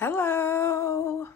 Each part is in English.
Hello,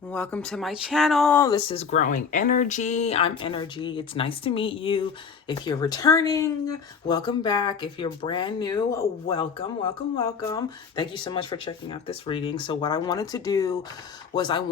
welcome to my channel. This is Growing Energy. I'm Energy. It's nice to meet you. If you're returning, welcome back. If you're brand new, welcome, welcome, welcome. Thank you so much for checking out this reading. So what I wanted to do was a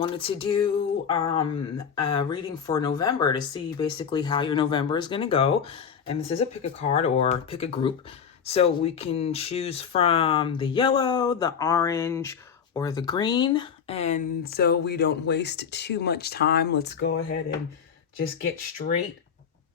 reading for November to see basically how your November is going to go. And this is a pick a card or pick a group. So we can choose from the yellow, the orange, or the green. And so we don't waste too much time, let's go ahead and just get straight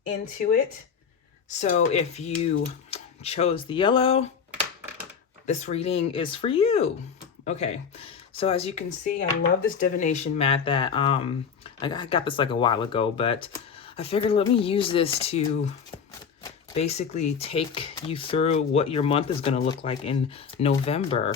into it. So if you chose the yellow, this reading is for you. Okay, so as you can see, I love this divination mat that I got this like a while ago, but I figured let me use this to basically take you through what your month is going to look like in November.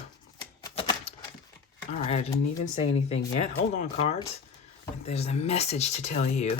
All right, I didn't even say anything yet. Hold on, cards. There's a message to tell you.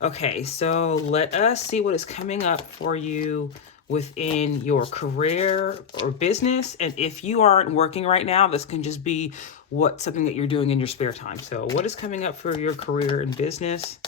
Okay, so let us see what is coming up for you within your career or business. And if you aren't working right now, this can just be something that you're doing in your spare time. So what is coming up for your career and business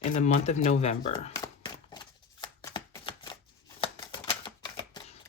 in the month of November?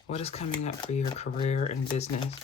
What is coming up for your career and business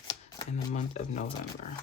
in the month of November?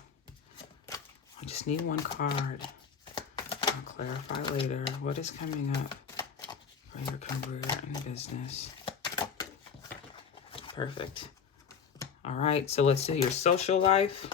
I just need one card. I'll clarify later. What is coming up for your career and business? Perfect. All right, so let's do your social life.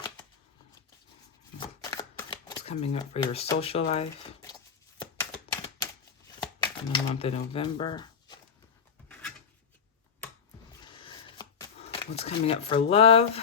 What's coming up for your social life in the month of November? What's coming up for love?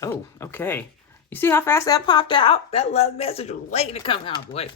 Oh, okay. You see how fast that popped out? That love message was waiting to come out, boy.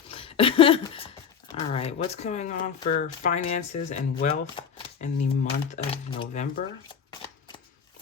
All right, what's going on for finances and wealth in the month of November?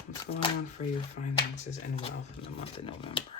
What's going on for your finances and wealth in the month of November?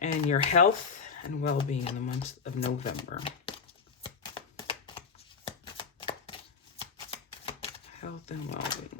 And your health and well-being in the month of November. Health and well-being.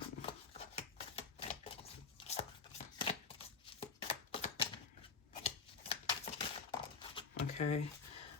Okay,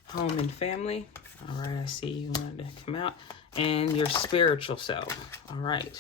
home and family. All right, I see you wanted to come out. And your spiritual self. All right.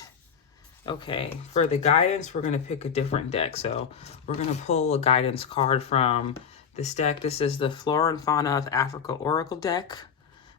Okay, for the guidance, we're going to pick a different deck. So we're going to pull a guidance card from this deck. This is the Flora and Fauna of Africa Oracle deck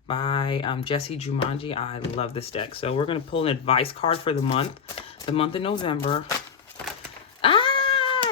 by Jesse Jumanji. I love this deck. So we're going to pull an advice card for the month of November.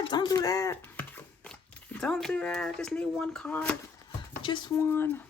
Don't do that. Don't do that. I just need one card. Just one.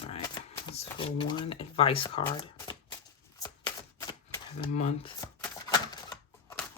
All right, let's pull one advice card for the month.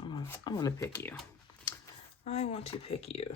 I'm gonna pick you. I want to pick you.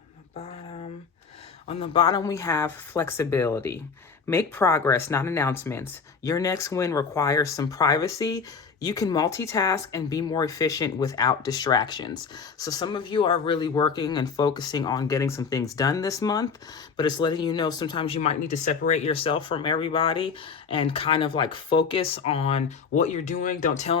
On the bottom we have flexibility. Make progress, not announcements. Your next win requires some privacy. You can multitask and be more efficient without distractions. So some of you are really working and focusing on getting some things done this month, but it's letting you know sometimes you might need to separate yourself from everybody and kind of like focus on what you're doing. Don't tell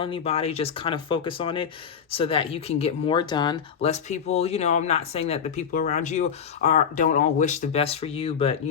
anybody, just kind of focus on it so that you can get more done. Less people, I'm not saying that the people around you don't all wish the best for you, but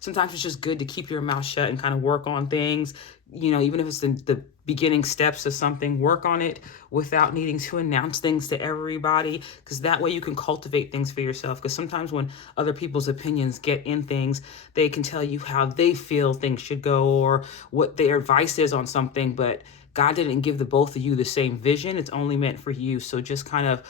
sometimes it's just good to keep your mouth shut and kind of work on things. Even if it's the beginning steps of something, work on it without needing to announce things to everybody, because that way you can cultivate things for yourself. Because sometimes when other people's opinions get in things, they can tell you how they feel things should go or what their advice is on something, but God didn't give the both of you the same vision. It's only meant for you. So just kind of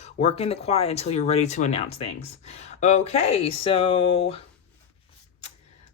work in the quiet until you're ready to announce things. Okay, so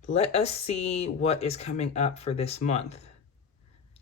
let us see what is coming up for this month.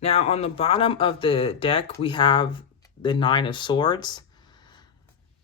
Now, on the bottom of the deck, we have the Nine of Swords.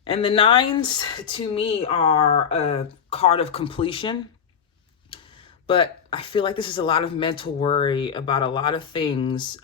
And the nines, to me, are a card of completion. But I feel like this is a lot of mental worry about a lot of things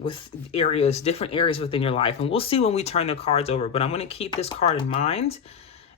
with different areas within your life. And we'll see when we turn the cards over. But I'm going to keep this card in mind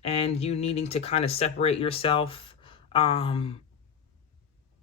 and you needing to kind of separate yourself. And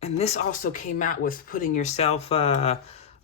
this also came out with putting yourself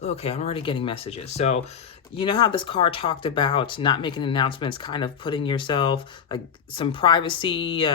Okay, I'm already getting messages. So, you know how this card talked about not making announcements, kind of putting yourself like some privacy,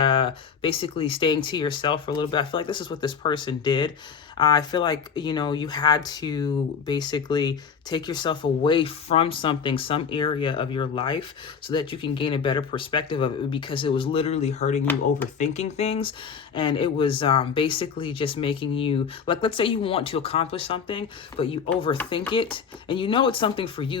basically staying to yourself for a little bit. I feel like this is what this person did. I feel like, you had to basically take yourself away from something, some area of your life, so that you can gain a better perspective of it, because it was literally hurting you, overthinking things. And it was basically just making you, like, let's say you want to accomplish something, but you overthink it, and it's something for you.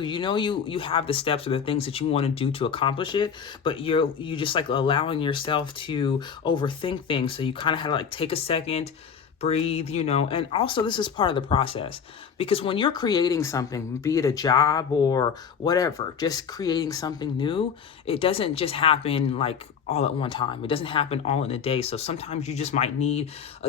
You have the steps or the things that you want to do to accomplish it, but you just like allowing yourself to overthink things. So you kind of had to like take a second, breathe, and also this is part of the process, because when you're creating something, be it a job or whatever, just creating something new, it doesn't just happen like all at one time. It doesn't happen all in a day. So sometimes you just might need a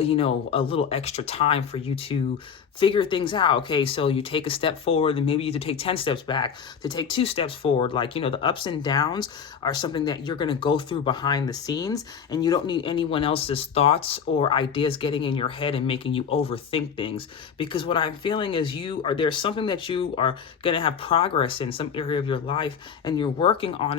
little extra time for you to figure things out. Okay, so you take a step forward, and maybe you have to take 10 steps back, to take 2 steps forward. Like, the ups and downs are something that you're going to go through behind the scenes, and you don't need anyone else's thoughts or ideas getting in your head and making you overthink things. Because what I'm feeling is there's something that you are going to have progress in some area of your life, and you're working on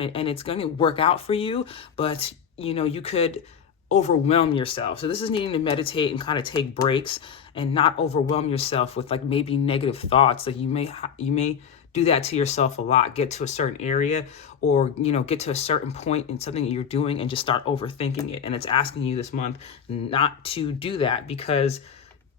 it, and it's going to work out for you, but you could overwhelm yourself. So this is needing to meditate and kind of take breaks and not overwhelm yourself with like maybe negative thoughts. Like you may do that to yourself a lot. Get to a certain area, or get to a certain point in something that you're doing and just start overthinking it. And it's asking you this month not to do that, because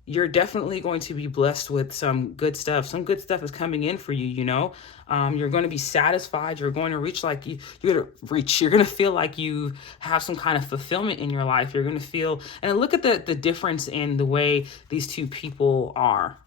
you're definitely going to be blessed with some good stuff. Some good stuff is coming in for you, You're going to be satisfied. You're going to reach you're going to feel like you have some kind of fulfillment in your life. You're going to feel, and look at the difference in the way these two people are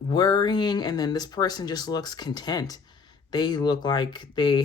worrying, and then this person just looks content. They look like they're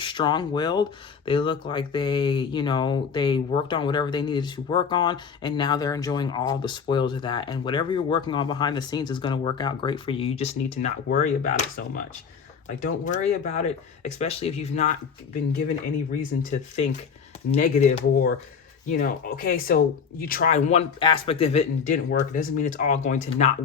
strong-willed. They look like they worked on whatever they needed to work on, and now they're enjoying all the spoils of that. And whatever you're working on behind the scenes is going to work out great for you. You just need to not worry about it so much. Like, don't worry about it, especially if you've not been given any reason to think negative, or okay, so you tried one aspect of it and it didn't work. It doesn't mean it's all going to not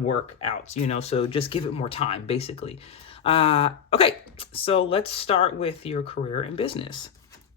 work out, so just give it more time, basically. Okay, so let's start with your career and business.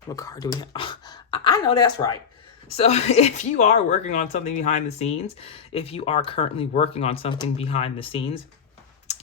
What card do we have? I know that's right. So if you are working on something behind the scenes, if you are currently working on something behind the scenes,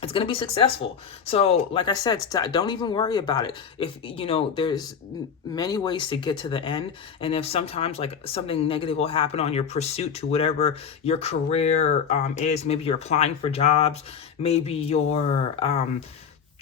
it's going to be successful. So like I said, don't even worry about it. If, there's many ways to get to the end. And if sometimes like something negative will happen on your pursuit to whatever your career is, maybe you're applying for jobs, maybe you're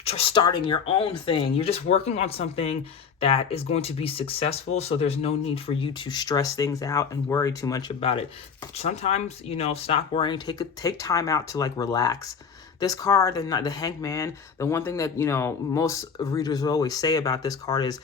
starting your own thing. You're just working on something that is going to be successful. So there's no need for you to stress things out and worry too much about it. Sometimes, stop worrying, take time out to like relax. This card, the Hangman, the one thing that, most readers will always say about this card is,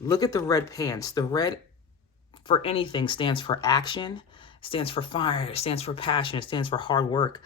look at the red pants. The red for anything stands for action, stands for fire, stands for passion, it stands for hard work.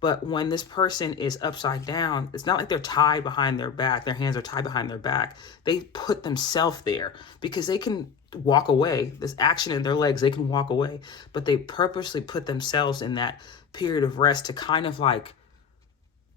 But when this person is upside down, it's not like they're tied behind their back. Their hands are tied behind their back. They put themselves there because they can walk away. This action in their legs, they can walk away. But they purposely put themselves in that period of rest to kind of like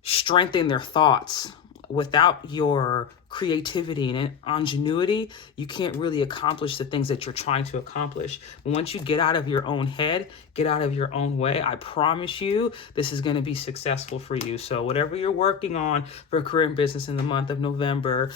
strengthen their thoughts. Without your creativity and ingenuity, you can't really accomplish the things that you're trying to accomplish. But once you get out of your own head, get out of your own way, I promise you, this is going to be successful for you. So whatever you're working on for career and business in the month of November,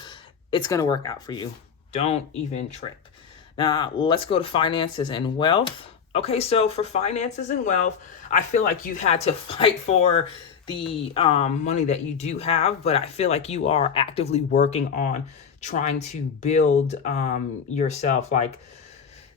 it's going to work out for you. Don't even trip. Now, let's go to finances and wealth. Okay, so for finances and wealth, I feel like you've had to fight for the money that you do have, but I feel like you are actively working on trying to build yourself. Like,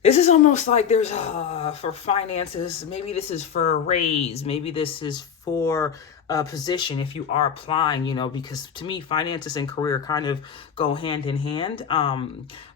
this is almost like there's for finances, maybe this is for a raise, maybe this is for a position if you are applying, because to me, finances and career kind of go hand in hand.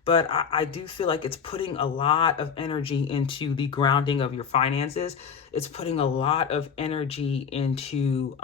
But I do feel like it's putting a lot of energy into the grounding of your finances. It's putting a lot of energy into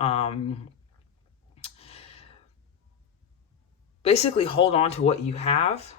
basically hold on to what you have.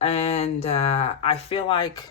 And I feel like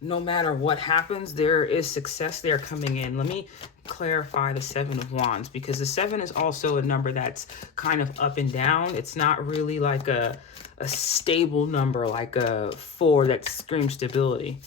no matter what happens, there is success there coming in. Let me clarify the Seven of Wands, because the seven is also a number that's kind of up and down. It's not really like a stable number like a 4 that screams stability.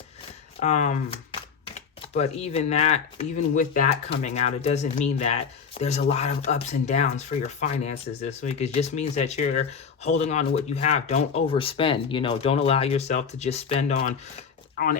But even with that coming out, it doesn't mean that there's a lot of ups and downs for your finances this week. It just means that you're holding on to what you have. Don't overspend, don't allow yourself to just spend on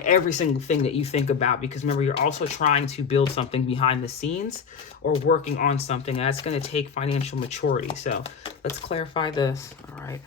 every single thing that you think about, because remember, you're also trying to build something behind the scenes or working on something that's going to take financial maturity. So let's clarify this. All right.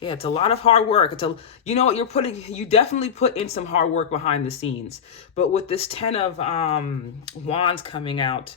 Yeah, it's a lot of hard work. You know what, you definitely put in some hard work behind the scenes. But with this 10 of Wands coming out,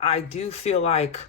I do feel like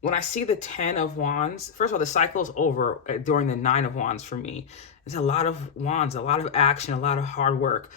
when I see the 10 of Wands, first of all, the cycle is over during the 9 of Wands for me. There's a lot of wands, a lot of action, a lot of hard work.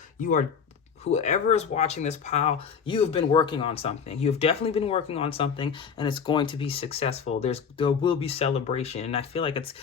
Whoever is watching this pile, you have been working on something. You have definitely been working on something, and it's going to be successful. There will be celebration. And I feel like it's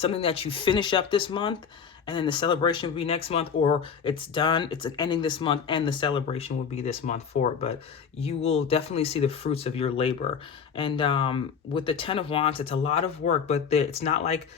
something that you finish up this month, and then the celebration will be next month, or it's done, it's ending this month, and the celebration will be this month for it. But you will definitely see the fruits of your labor. And with the 10 of Wands, it's a lot of work, but it's not like,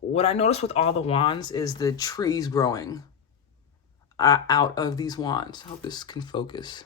what I noticed with all the wands is the trees growing out of these wands. I hope this can focus.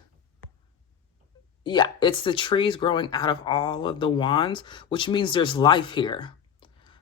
Yeah, it's the trees growing out of all of the wands, which means there's life here.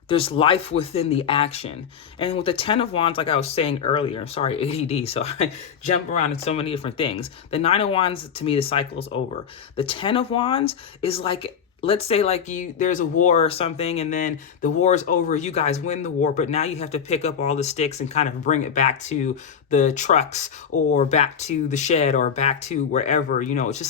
There's life within the action. And with the 10 of Wands, like I was saying earlier, sorry, ADD, so I jump around in so many different things. The 9 of Wands, to me, the cycle is over. The 10 of Wands is like, let's say like there's a war or something, and then the war is over, you guys win the war, but now you have to pick up all the sticks and kind of bring it back to the trucks or back to the shed or back to wherever, it's just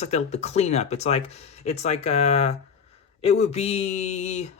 like the cleanup. It's like it would be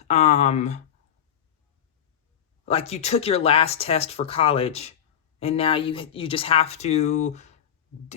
like you took your last test for college, and now you just have to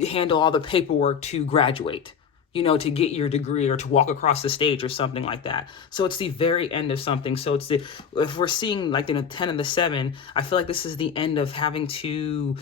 handle all the paperwork to graduate, to get your degree or to walk across the stage or something like that. So it's the very end of something. So if we're seeing like the 10 and the 7, I feel like this is the end of having to,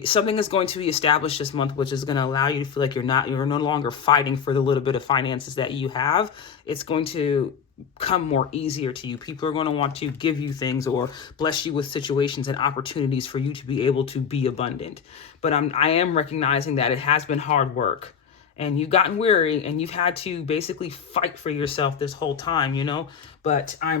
something is going to be established this month, which is going to allow you to feel like you're no longer fighting for the little bit of finances that you have. It's going to come more easier to you. People are going to want to give you things or bless you with situations and opportunities for you to be able to be abundant. But I am recognizing that it has been hard work, and you've gotten weary, and you've had to basically fight for yourself this whole time, but I'm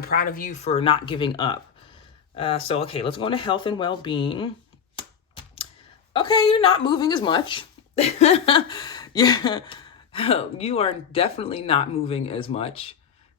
proud of you for not giving up. Okay, let's go into health and well-being. Okay, you're not moving as much. You are definitely not moving as much.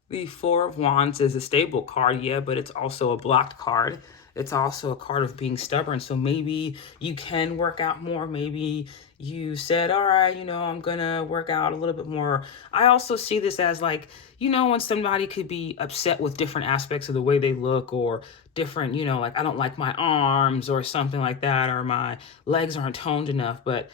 The 4 of Wands is a stable card, yeah, but it's also a blocked card. It's also a card of being stubborn. So maybe you can work out more. Maybe you said, all right, I'm going to work out a little bit more. I also see this as like, when somebody could be upset with different aspects of the way they look, or different, like I don't like my arms or something like that, or my legs aren't toned enough, but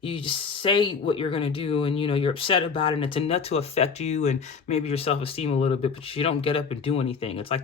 you just say what you're going to do, and you're upset about it, and it's enough to affect you and maybe your self-esteem a little bit, but you don't get up and do anything. It's like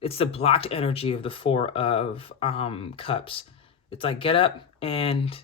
it's the blocked energy of the 4 of Cups. It's like, get up and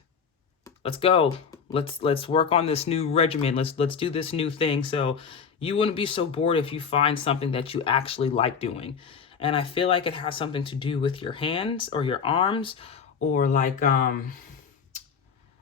let's go. Let's work on this new regimen. Let's do this new thing. So you wouldn't be so bored if you find something that you actually like doing. And I feel like it has something to do with your hands or your arms, or like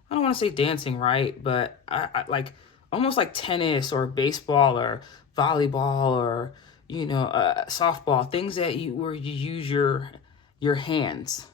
I don't want to say dancing, right? But I like almost like tennis or baseball or volleyball or softball, things where you use your hands,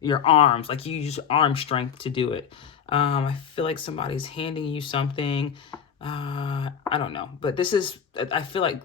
your arms, like you use arm strength to do it. I feel like somebody's handing you something. I don't know, but I feel like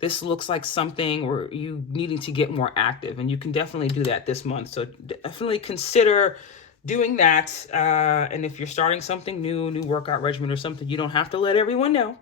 this looks like something where you needing to get more active, and you can definitely do that this month. So definitely consider doing that. And if you're starting something new workout regimen or something, you don't have to let everyone know.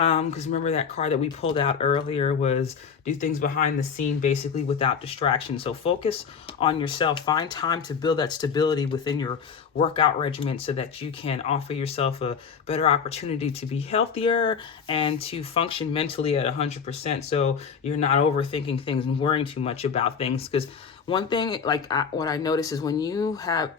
Because remember that card that we pulled out earlier was do things behind the scene, basically without distraction. So focus on yourself. Find time to build that stability within your workout regimen so that you can offer yourself a better opportunity to be healthier and to function mentally at 100%. So you're not overthinking things and worrying too much about things. Because one thing, like what I notice is when you have,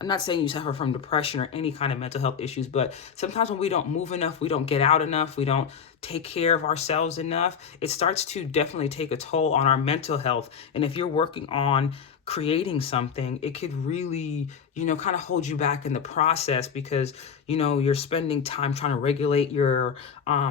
I'm not saying you suffer from depression or any kind of mental health issues, but sometimes when we don't move enough, we don't get out enough, we don't take care of ourselves enough, it starts to definitely take a toll on our mental health. And if you're working on creating something, it could really, kind of hold you back in the process because, you're spending time trying to regulate your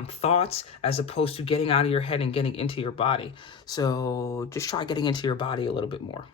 thoughts as opposed to getting out of your head and getting into your body. So just try getting into your body a little bit more.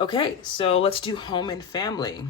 Okay, so let's do home and family.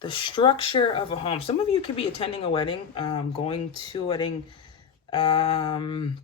The structure of a home. Some of you could be attending a wedding, going to a wedding in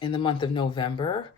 the month of November.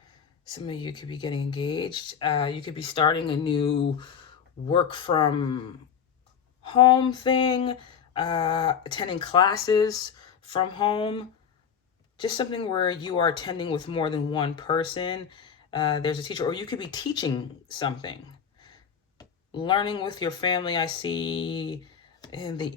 Some of you could be getting engaged. You could be starting a new work from home thing, attending classes from home. Just something where you are attending with more than one person. There's a teacher, or you could be teaching something. Learning with your family, I see even the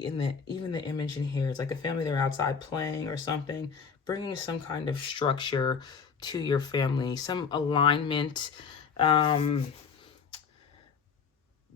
image in here. It's like a family, they're outside playing or something, bringing some kind of structure to your family, some alignment.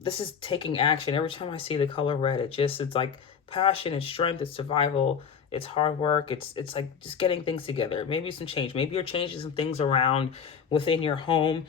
This is taking action. Every time I see the color red, it's like passion, it's strength, it's survival, it's hard work. It's like just getting things together. Maybe some change. Maybe you're changing some things around within your home.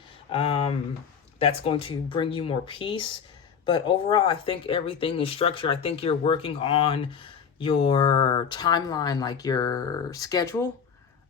That's going to bring you more peace. But overall, I think everything is structured. I think you're working on your timeline, like your schedule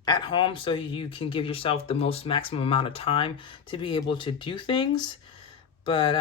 at home, so you can give yourself the most maximum amount of time to be able to do things. But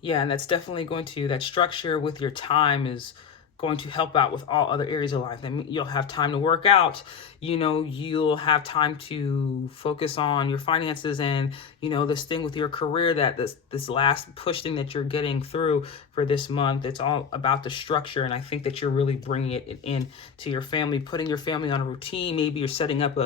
yeah, and that's definitely that structure with your time is going to help out with all other areas of life. I mean, you'll have time to work out, you'll have time to focus on your finances and, this thing with your career, that this last push thing that you're getting through for this month. It's all about the structure. And I think that you're really bringing it in to your family, putting your family on a routine. Maybe you're setting up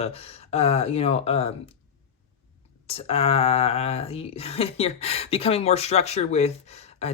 you're becoming more structured with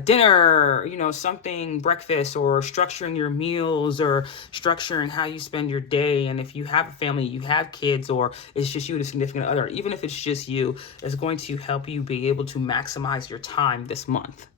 dinner, something, breakfast, or structuring your meals, or structuring how you spend your day. And if you have a family, you have kids, or it's just you and a significant other, even if it's just you, it's going to help you be able to maximize your time this month.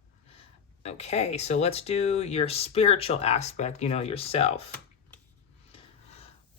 Okay, so let's do your spiritual aspect, yourself.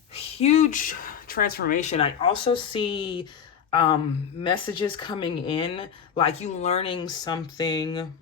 Huge transformation. I also see messages coming in, like you learning something.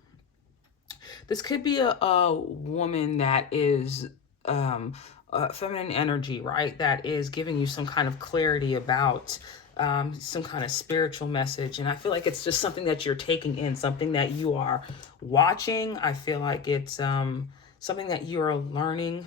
This could be a woman that is feminine energy, right? That is giving you some kind of clarity about some kind of spiritual message. And I feel like it's just something that you're taking in, something that you are watching. I feel like it's something that you're learning.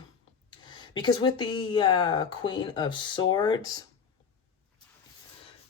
Because with the Queen of Swords,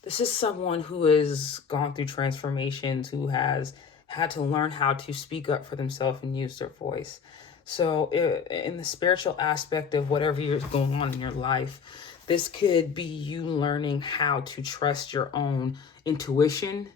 this is someone who has gone through transformations, who has had to learn how to speak up for themselves and use their voice. So in the spiritual aspect of whatever is going on in your life, this could be you learning how to trust your own intuition,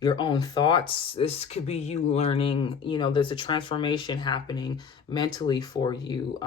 your own thoughts. This could be you learning, there's a transformation happening mentally for you.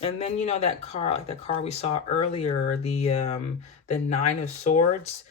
And then, that car we saw earlier, the Nine of Swords,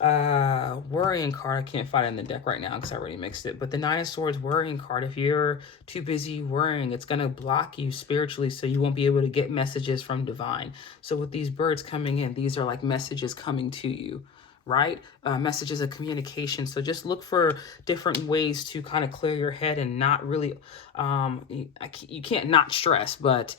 worrying card. I can't find it in the deck right now because I already mixed it. But the Nine of Swords worrying card, if you're too busy worrying, it's going to block you spiritually, so you won't be able to get messages from divine. So with these birds coming in, these are like messages coming to you, right? Messages of communication. So just look for different ways to kind of clear your head and not really, you can't not stress, but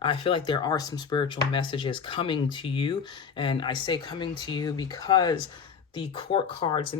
I feel like there are some spiritual messages coming to you. And I say coming to you because the court cards,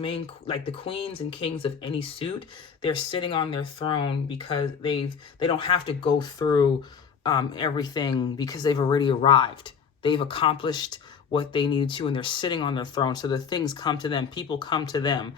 like the queens and kings of any suit, they're sitting on their throne because they don't have to go through everything, because they've already arrived. They've accomplished what they needed to, and they're sitting on their throne. So the things come to them, people come to them,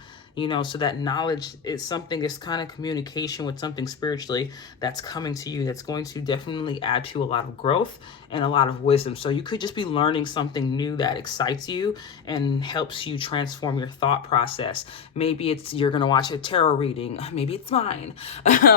so that knowledge is something, it's kind of communication with something spiritually that's coming to you that's going to definitely add to a lot of growth and a lot of wisdom. So you could just be learning something new that excites you and helps you transform your thought process. Maybe it's you're going to watch a tarot reading, maybe it's mine,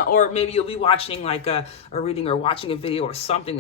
or maybe you'll be watching like a reading or watching a video or something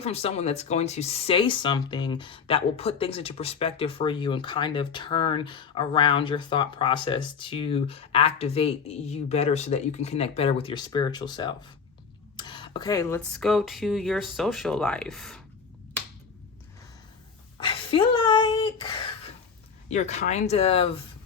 from someone that's going to say something that will put things into perspective for you and kind of turn around your thought process to activate you better so that you can connect better with your spiritual self. Okay, let's go to your social life. I feel like you're kind of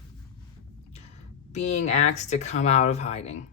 being asked to come out of hiding.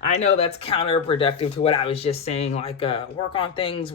I know that's counterproductive to what I was just saying, like work on things,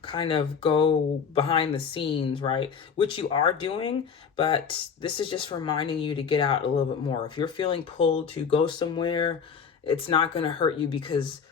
kind of go behind the scenes, right? Which you are doing, but this is just reminding you to get out a little bit more. If you're feeling pulled to go somewhere, it's not going to hurt you, because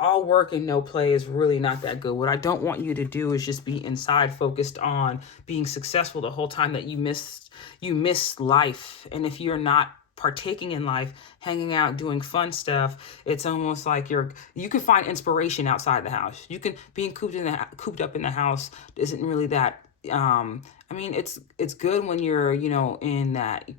all work and no play is really not that good. What I don't want you to do is just be inside focused on being successful the whole time that you miss life. And if you're not partaking in life, hanging out, doing fun stuff, it's almost like you can find inspiration outside the house. You can being cooped up in the house isn't really that it's good when you're, in that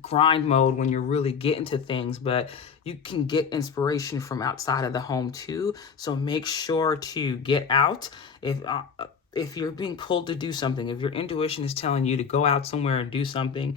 grind mode, when you're really getting to things, but you can get inspiration from outside of the home too. So make sure to get out. If you're being pulled to do something, if your intuition is telling you to go out somewhere and do something,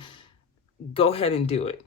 go ahead and do it.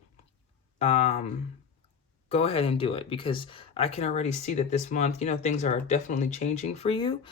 Go ahead and do it, because I can already see that this month, things are definitely changing for you,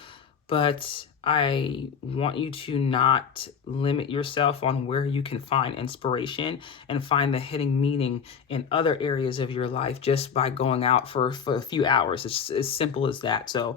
but I want you to not limit yourself on where you can find inspiration and find the hidden meaning in other areas of your life just by going out for a few hours. It's as simple as that. So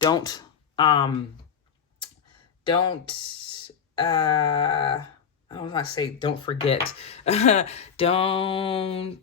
don't I don't want to say don't forget. Don't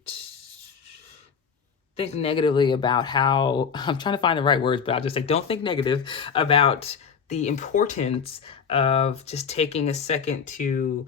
think negatively about how, I'm trying to find the right words, but I'll just say don't think negative about the importance of just taking a second to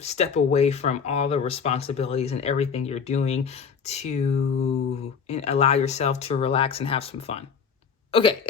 step away from all the responsibilities and everything you're doing to allow yourself to relax and have some fun. Okay,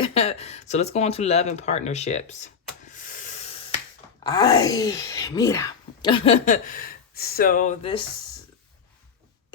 so let's go on to love and partnerships. Ay, mira. So this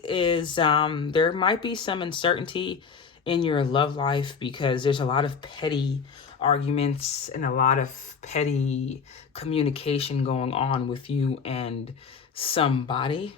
is, there might be some uncertainty in your love life because there's a lot of petty arguments and a lot of petty communication going on with you and somebody.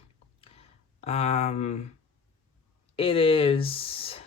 It's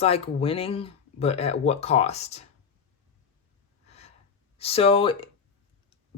like winning, but at what cost? So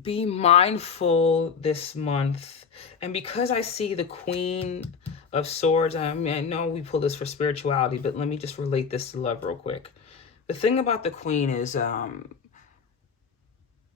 be mindful this month. And because I see the Queen of Swords, I know we pull this for spirituality, but let me just relate this to love real quick. The thing about the Queen is, some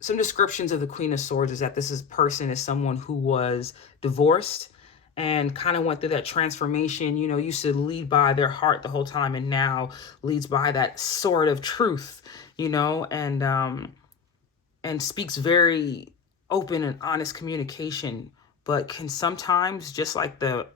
descriptions of the Queen of Swords is that this person is someone who was divorced and kind of went through that transformation, used to lead by their heart the whole time and now leads by that sword of truth, and speaks very open and honest communication, but can sometimes, just like the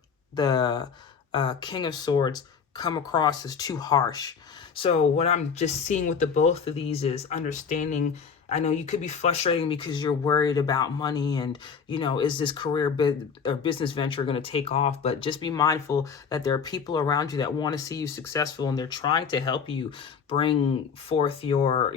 King of Swords, come across as too harsh. So what I'm just seeing with the both of these is understanding. I know you could be frustrating because you're worried about money and, is this career or business venture going to take off? But just be mindful that there are people around you that want to see you successful and they're trying to help you bring forth your,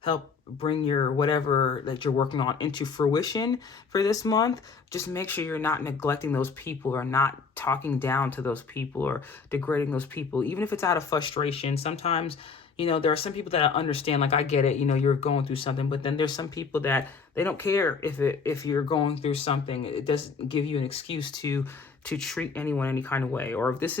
help bring your whatever that you're working on into fruition for this month. Just make sure you're not neglecting those people or not talking down to those people or degrading those people, even if it's out of frustration. Sometimes, there are some people that understand, like, I get it, you're going through something, but then there's some people that they don't care if you're going through something. It doesn't give you an excuse to treat anyone any kind of way. Or if this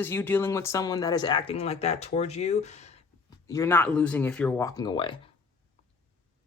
is you dealing with someone that is acting like that towards you, you're not losing if you're walking away.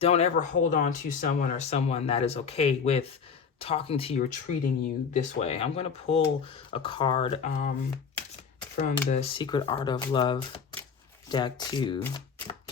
Don't ever hold on to someone or someone that is okay with talking to you or treating you this way. I'm going to pull a card from the Secret Art of Love deck to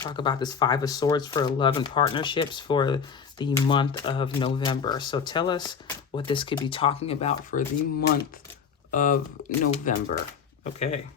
talk about this Five of Swords for love and partnerships for the month of November. So tell us what this could be talking about for the month of November. Okay.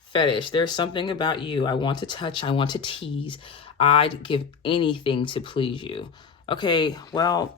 Fetish. There's something about you. I want to touch. I want to tease. I'd give anything to please you. Okay, well,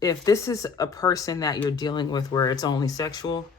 if this is a person that you're dealing with where it's only sexual,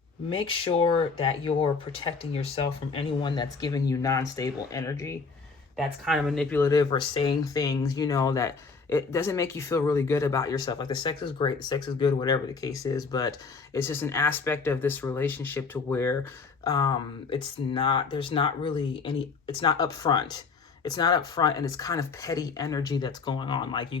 make sure that you're protecting yourself from anyone that's giving you non-stable energy, that's kind of manipulative or saying things, you know, that it doesn't make you feel really good about yourself. Like the sex is great, the sex is good, whatever the case is, but it's just an aspect of this relationship to where there's not really any, it's not upfront. It's not upfront, and it's kind of petty energy that's going on. Like you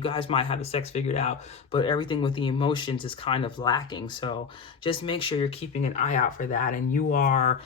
guys might have the sex figured out, but everything with the emotions is kind of lacking. So just make sure you're keeping an eye out for that, and you are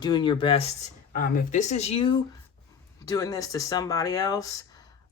doing your best. If this is you doing this to somebody else,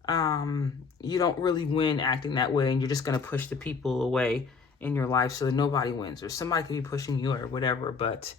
you don't really win acting that way, and you're just going to push the people away in your life so that nobody wins, or somebody could be pushing you or whatever. But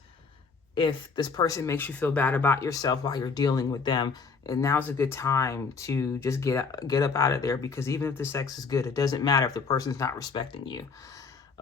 if this person makes you feel bad about yourself while you're dealing with them, and now's a good time to just get up out of there, because even if the sex is good, it doesn't matter if the person's not respecting you.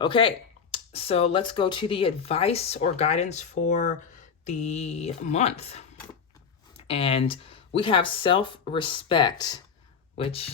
Okay, so let's go to the advice or guidance for the month. And we have self-respect, which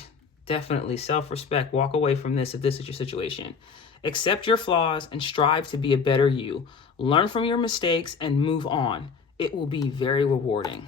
definitely self-respect. Walk away from this if this is your situation. Accept your flaws and strive to be a better you. Learn from your mistakes and move on. It will be very rewarding.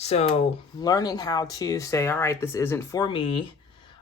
So learning how to say, all right, this isn't for me.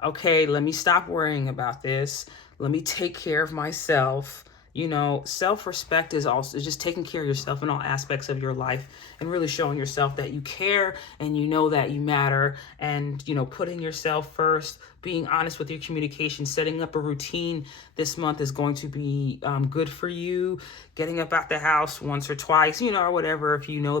Okay, let me stop worrying about this. Let me take care of myself. You know, self-respect is also just taking care of yourself in all aspects of your life and really showing yourself that you care and you know that you matter, and, you know, putting yourself first, being honest with your communication, setting up a routine this month is going to be good for you. Getting up out the house once or twice, you know, or whatever. If you know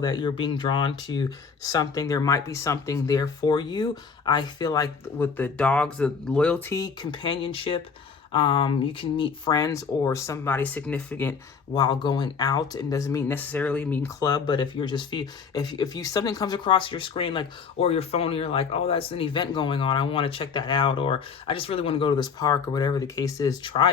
that you're being drawn to something, there might be something there for you. I feel like with the dogs, the loyalty, companionship, you can meet friends or somebody significant while going out. It doesn't necessarily mean club, but if you're just if you something comes across your screen, like, or your phone, and you're like, oh, that's an event going on, I want to check that out, or I just really want to go to this park, or whatever the case is, try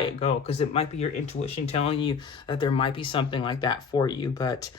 it, go, because it might be your intuition telling you that there might be something like that for you. But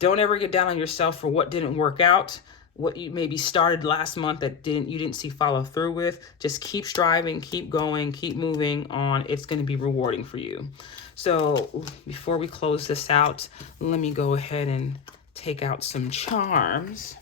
don't ever get down on yourself for what didn't work out, what you maybe started last month that you didn't see follow through with. Just keep striving, keep going, keep moving on. It's going to be rewarding for you. So before we close this out, let me go ahead and take out some charms,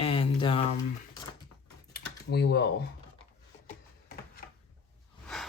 and we will,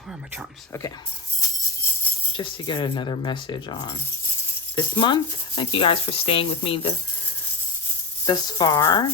where are my charms? Okay, just to get another message on this month. Thank you guys for staying with me thus far.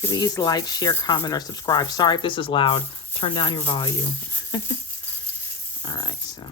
Please like, share, comment, or subscribe. Sorry if this is loud. Turn down your volume. All right, so.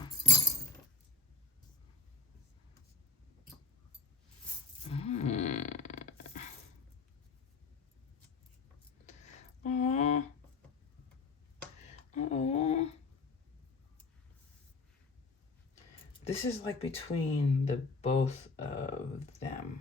Aww. Aww. This is like between the both of them.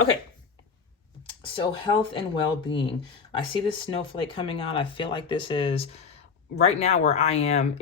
Okay, so health and well-being. I see this snowflake coming out. I feel like this is, right now where I am,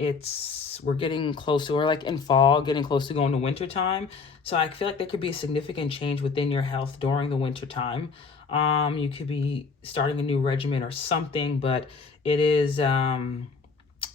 we're getting close to, we're like in fall, getting close to going to winter time. So I feel like there could be a significant change within your health during the winter time. You could be starting a new regimen or something, but it is, I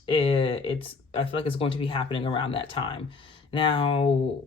feel like it's going to be happening around that time. Now,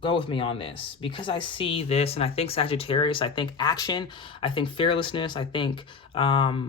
go with me on this, because I see this and I think Sagittarius, I think action, I think fearlessness, I think fire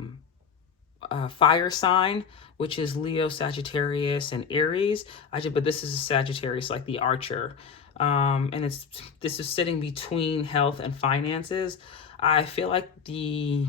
sign, which is Leo, Sagittarius, and Aries. But this is a Sagittarius, like the archer. And this is sitting between health and finances. I feel like the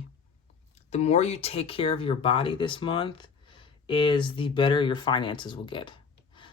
more you take care of your body this month is the better your finances will get.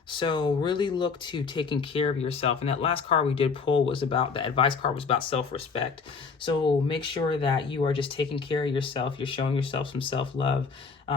So really look to taking care of yourself. And that last card we did pull was about, the advice card was about self-respect. So make sure that you are just taking care of yourself. You're showing yourself some self-love.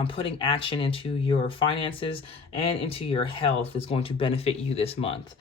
Putting action into your finances and into your health is going to benefit you this month.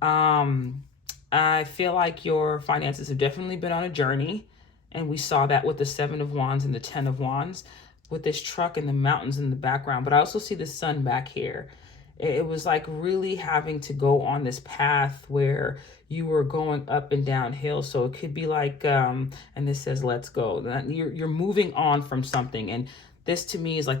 I feel like your finances have definitely been on a journey. And we saw that with the 7 of Wands and the 10 of Wands, with this truck and the mountains in the background. But I also see the sun back here. It was like really having to go on this path where you were going up and downhill. So it could be like, and this says, let's go. You're moving on from something. And this to me is like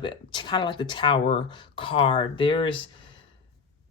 the kind of like the Tower card. There's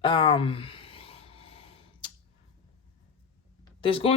going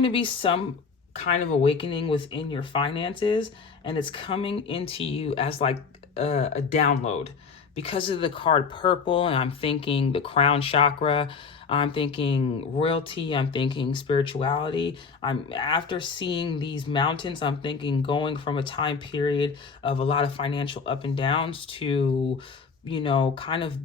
to be some kind of awakening within your finances, and it's coming into you as like a download. Because of the card purple, and I'm thinking the crown chakra, I'm thinking royalty, I'm thinking spirituality. After seeing these mountains, I'm thinking going from a time period of a lot of financial up and downs to, you know, kind of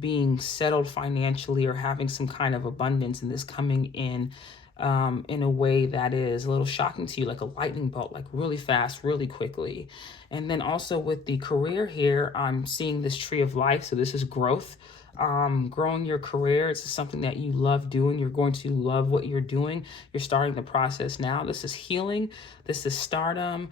being settled financially or having some kind of abundance, and this coming in a way that is a little shocking to you, like a lightning bolt, like really fast, really quickly. And then also with the career here, I'm seeing this tree of life. So this is growth, growing your career. It's something that you love doing. You're going to love what you're doing. You're starting the process now. This is healing. This is stardom.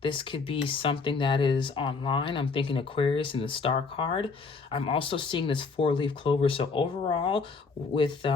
This could be something that is online. I'm thinking Aquarius in the star card. I'm also seeing this 4-leaf clover. So overall with,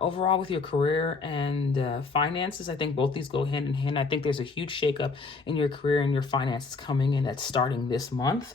overall with your career and finances, I think both these go hand in hand. I think there's a huge shakeup in your career and your finances coming in that's starting this month.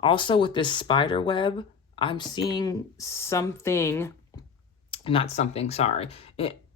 Also with this spider web, I'm seeing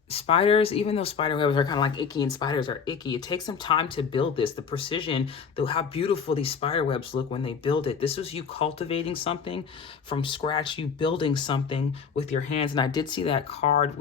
spiders, even though spider webs are kind of like icky and spiders are icky, it takes some time to build this. The precision, how beautiful these spider webs look when they build it. This was you cultivating something from scratch, you building something with your hands. And I did see that card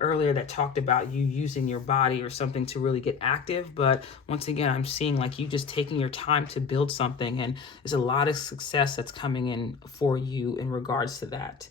earlier that talked about you using your body or something to really get active. But once again, I'm seeing like you just taking your time to build something, and there's a lot of success that's coming in for you in regards to that.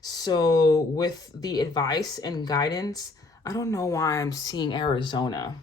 So with the advice and guidance, I don't know why I'm seeing Arizona.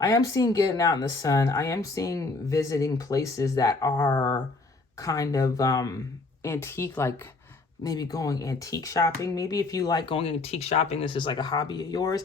I am seeing getting out in the sun. I am seeing visiting places that are kind of antique, like maybe going antique shopping. Maybe if you like going antique shopping, this is like a hobby of yours.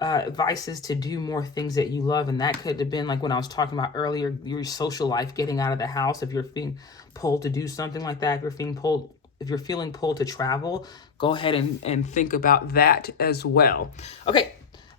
Advice is to do more things that you love. And that could have been like when I was talking about earlier, your social life, getting out of the house. If you're being pulled to do something like that, if you're feeling pulled to travel, go ahead and think about that as well. Okay.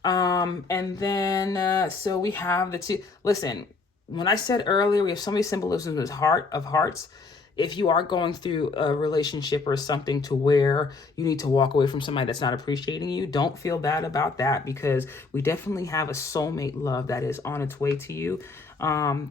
And then, so we have the two. Listen, when I said earlier, we have so many symbolisms of hearts. If you are going through a relationship or something to where you need to walk away from somebody that's not appreciating you, don't feel bad about that, because we definitely have a soulmate love that is on its way to you.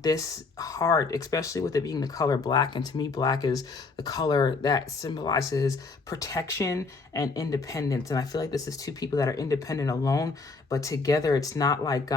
This heart, especially with it being the color black, and to me, black is the color that symbolizes protection and independence. And I feel like this is two people that are independent alone, but together it's not like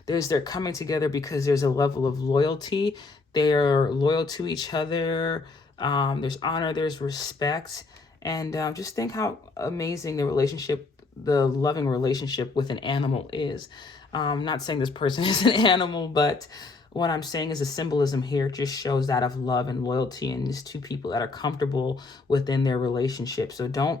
they're coming together because there's a level of loyalty. They're loyal to each other. There's honor, there's respect. And just think how amazing the loving relationship with an animal is. I'm not saying this person is an animal, but what I'm saying is the symbolism here just shows that of love and loyalty, and these two people that are comfortable within their relationship. So don't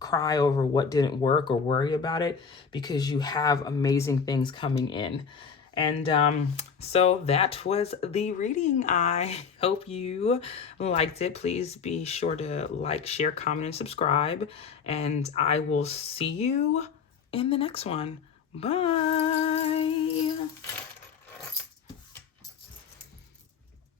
cry over what didn't work or worry about it, because you have amazing things coming in. And so that was the reading. I hope you liked it. Please be sure to like, share, comment, and subscribe. And I will see you in the next one. Bye.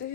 Let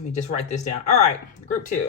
me just write this down. All right, group 2.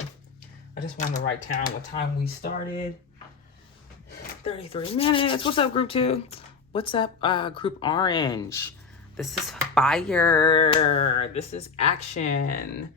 I just wanted to write down what time we started. 33 minutes. What's up, group 2? What's up, group Orange? This is fire. This is action.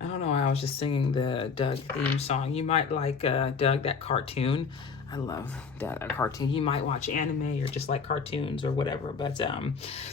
I don't know. I was just singing the Doug theme song. You might like Doug, that cartoon. I love that cartoon. You might watch anime or just like cartoons or whatever. But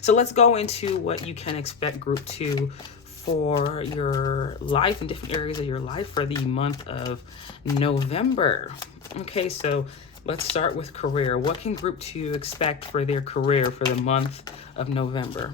so let's go into what you can expect group 2 for your life in different areas of your life for the month of November. Okay, so let's start with career. What can group 2 expect for their career for the month of November?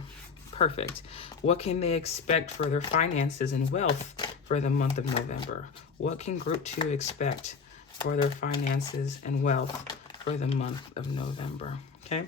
Perfect. What can they expect for their finances and wealth for the month of November? What can group 2 expect for their finances and wealth for the month of November? Okay.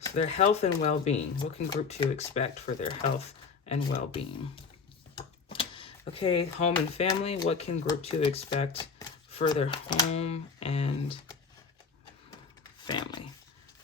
So their health and well-being. What can group 2 expect for their health and well-being? Okay, home and family. What can group 2 expect for their home and family?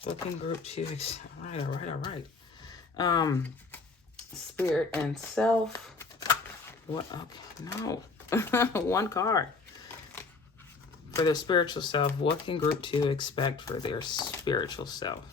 What can group 2 expect? All right. Spirit and self. What? Okay, no. One card. For their spiritual self, what can group 2 expect for their spiritual self?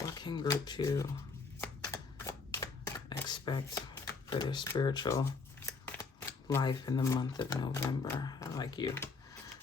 What can group 2 expect for their spiritual life in the month of November? I like you.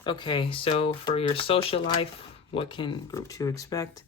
Okay, so for your social life, what can group 2 expect?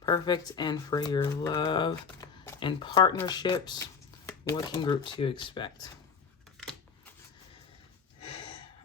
Perfect. And for your love and partnerships, what can group 2 expect?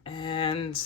And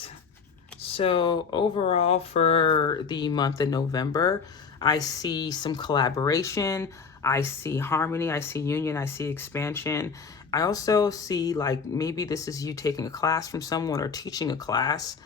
so overall for the month of November, I see some collaboration, I see harmony, I see union, I see expansion. I also see like maybe this is you taking a class from someone or teaching a class.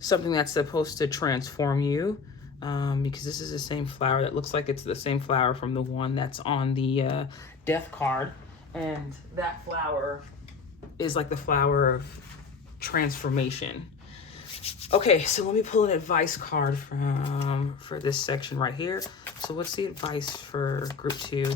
Something that's supposed to transform you. Because this is the same flower that looks like it's the same flower from the one that's on the death card. And that flower is like the flower of transformation. Okay, so let me pull an advice card for this section right here. So what's the advice for group 2?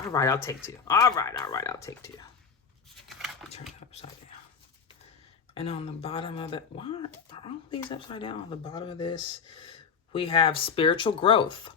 All right, I'll take 2. All right, I'll take 2. Turn it upside down. And on the bottom of it, why are all these upside down? On the bottom of this, we have spiritual growth.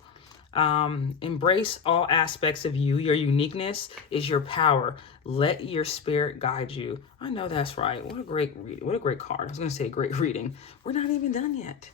Embrace all aspects of you. Your uniqueness is your power. Let your spirit guide you. I know that's right. What a great read. What a great card. I was going to say great reading. We're not even done yet.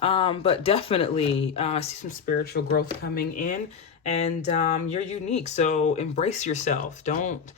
But definitely I see some spiritual growth coming in, and you're unique. So embrace yourself. Don't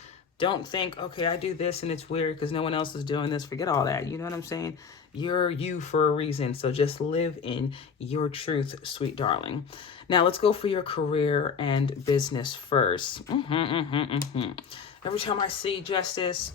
think, okay, I do this and it's weird because no one else is doing this. Forget all that. You know what I'm saying? You're you for a reason. So just live in your truth, sweet darling. Now let's go for your career and business first. Every time I see Justice,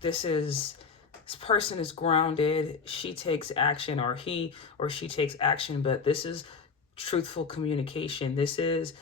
this person is grounded. She takes action, or he or she takes action, but this is truthful communication. This is,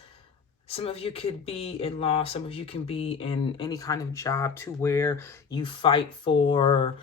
some of you could be in law, some of you can be in any kind of job to where you fight for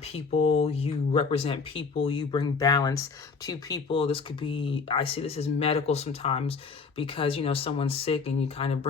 people, you represent people, you bring balance to people. This could be, I see this as medical sometimes, because, you know, someone's sick and you kind of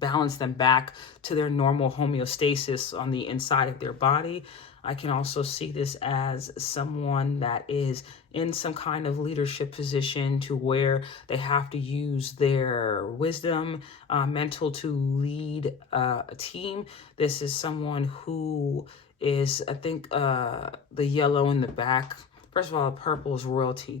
balance them back to their normal homeostasis on the inside of their body. I can also see this as someone that is in some kind of leadership position to where they have to use their wisdom, mental, to lead a team. This is someone who is, I think, the yellow in the back. First of all, purple is royalty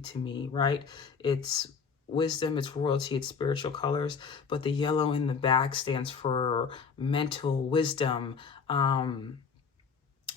to me, right? It's wisdom, it's royalty, it's spiritual colors. But the yellow in the back stands for mental wisdom,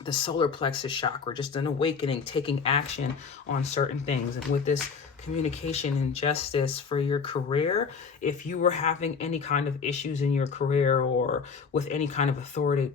the solar plexus chakra, just an awakening, taking action on certain things. And with this communication and justice for your career, if you were having any kind of issues in your career or with any kind of authoritative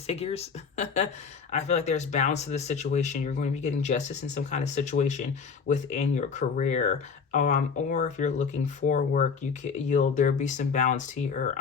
figures, I feel like there's balance to the situation. You're going to be getting justice in some kind of situation within your career, or if you're looking for work, there'll be some balance to your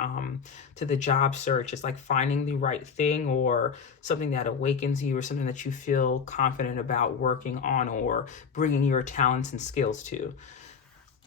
to the job search. It's like finding the right thing, or something that awakens you, or something that you feel confident about working on or bringing your talents and skills to.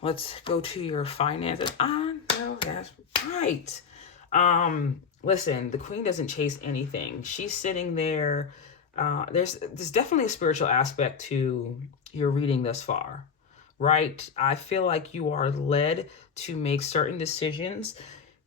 Let's go to your finances. I know that's right. Listen, the queen doesn't chase anything. She's sitting there. There's definitely a spiritual aspect to your reading thus far, right? I feel like you are led to make certain decisions.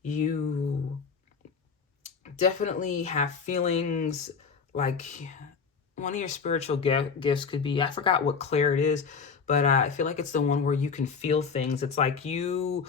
You definitely have feelings like one of your spiritual gifts could be, I forgot what clair it is, but I feel like it's the one where you can feel things. It's like you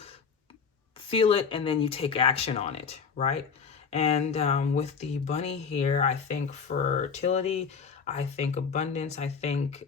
feel it and then you take action on it, right? And with the bunny here, I think fertility, I think abundance, I think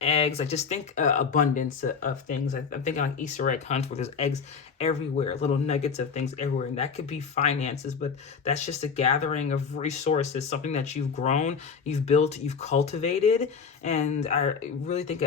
eggs. I just think abundance of things. I'm thinking like Easter egg hunts where there's eggs everywhere, little nuggets of things everywhere. And that could be finances, but that's just a gathering of resources, something that you've grown, you've built, you've cultivated. And I really think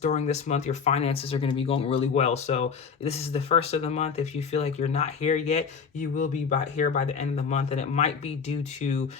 during this month, your finances are going to be going really well. So this is the first of the month. If you feel like you're not here yet, you will be here by the end of the month. And it might be due to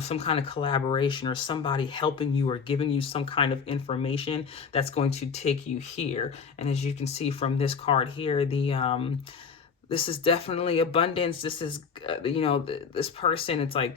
some kind of collaboration or somebody helping you or giving you some kind of information that's going to take you here. And as you can see from this card here, this is definitely abundance. This is, this person, it's like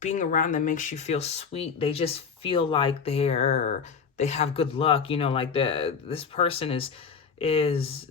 being around them makes you feel sweet. They just feel like they have good luck, like this person is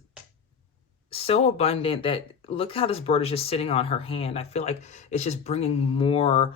so abundant that look how this bird is just sitting on her hand. I feel like it's just bringing more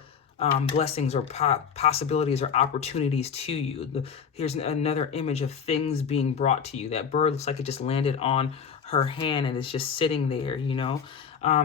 blessings or possibilities or opportunities to you. Here's another image of things being brought to you. That bird looks like it just landed on her hand and it's just sitting there,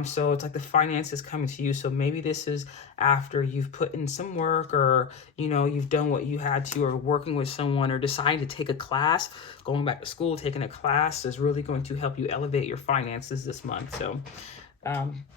so it's like the finances coming to you. So maybe this is after you've put in some work, or you've done what you had to, or working with someone, or deciding to take a class, going back to school, taking a class is really going to help you elevate your finances this month. So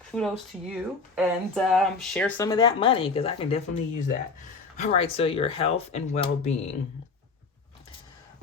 kudos to you, and share some of that money, because I can definitely use that. All right, so your health and well-being.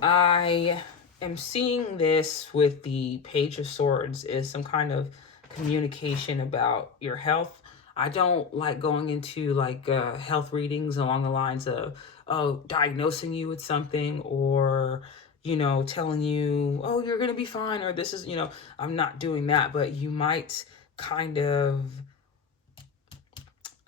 I am seeing this with the Page of Swords is some kind of communication about your health. I don't like going into like health readings along the lines of diagnosing you with something, or telling you, oh, you're gonna be fine, or this is, I'm not doing that. But you might kind of,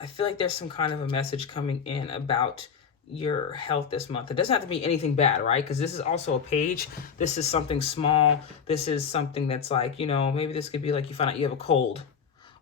I feel like there's some kind of a message coming in about your health this month. It doesn't have to be anything bad, right? Because this is also a page. This is something small. This is something that's like, maybe this could be like you find out you have a cold,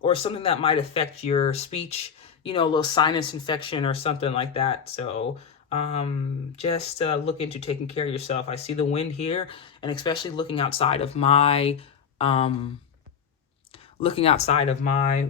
or something that might affect your speech, a little sinus infection or something like that. So just look into taking care of yourself. I see the wind here, and especially looking outside of my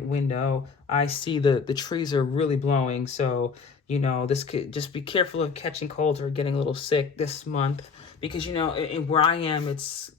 window, I see the trees are really blowing. So, this could just be careful of catching colds or getting a little sick this month, because, where I am, it's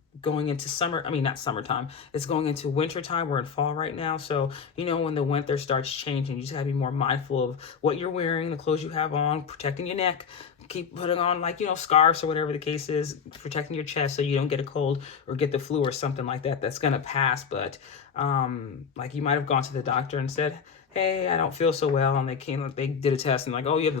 going into summer. I mean, not summertime. It's going into winter time. We're in fall right now. So, when the winter starts changing, you just have to be more mindful of what you're wearing, the clothes you have on, protecting your neck. Keep putting on scarves or whatever the case is, protecting your chest so you don't get a cold or get the flu or something like that. That's going to pass. But like you might have gone to the doctor and said, hey, I don't feel so well. And they did a test and like, oh, you have the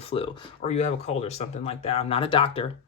flu or you have a cold or something like that. I'm not a doctor.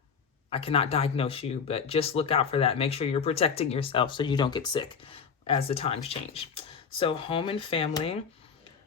I cannot diagnose you, but just look out for that. Make sure you're protecting yourself so you don't get sick as the times change. So home and family.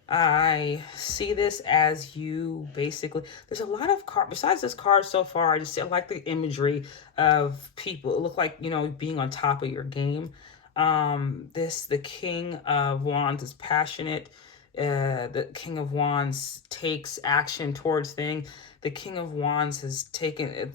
I see this as you basically, there's a lot of cards, besides this card so far, I like the imagery of people. It look like, being on top of your game. The King of Wands is passionate. The King of Wands takes action towards things. The King of Wands has taken,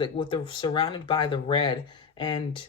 surrounded by the red, and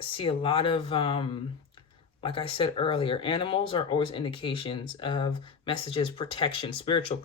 see a lot of, like I said earlier, animals are always indications of messages, protection, spiritual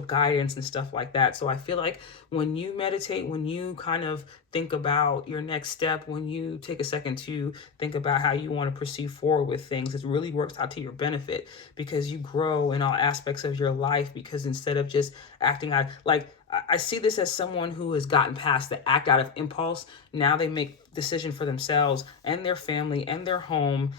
guidance and stuff like that. So I feel like when you meditate, when you kind of think about your next step, when you take a second to think about how you want to proceed forward with things, it really works out to your benefit, because you grow in all aspects of your life. Because instead of just acting out, like I see this as someone who has gotten past the act out of impulse. Now they make decision for themselves and their family and their home,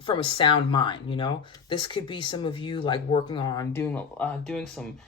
from a sound mind. This could be some of you like working on doing some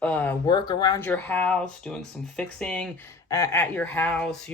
work around your house, doing some fixing at your house.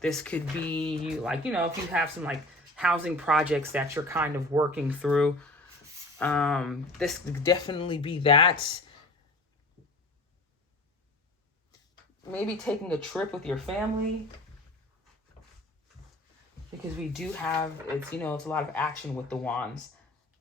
This could be like, if you have some like housing projects that you're kind of working through. This could definitely be that. maybe taking a trip with your family, because we do have, it's, you know, it's a lot of action with the wands.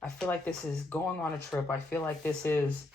I feel like this is going on a trip. I feel like this is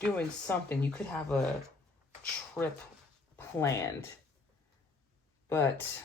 doing something. You could have a trip planned, but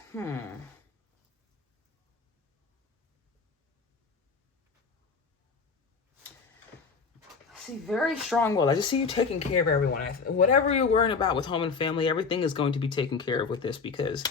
see, very strong-willed. I just see you taking care of everyone. Whatever you're worrying about with home and family, everything is going to be taken care of with this, because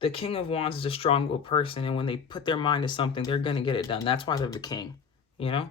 the King of Wands is a strong-willed person, and when they put their mind to something, they're going to get it done. That's why they're the king, you know?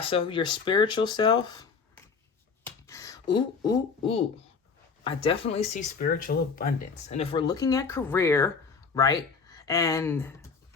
So your spiritual self, ooh. I definitely see spiritual abundance. And if we're looking at career, right, and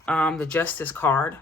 the Justice card,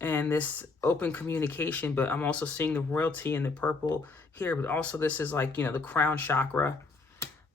and this open communication, but I'm also seeing the royalty in the purple here, but also this is like, you know, the crown chakra.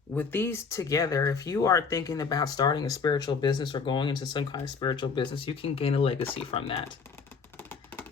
With these together, if you are thinking about starting a spiritual business or going into some kind of spiritual business, you can gain a legacy from that.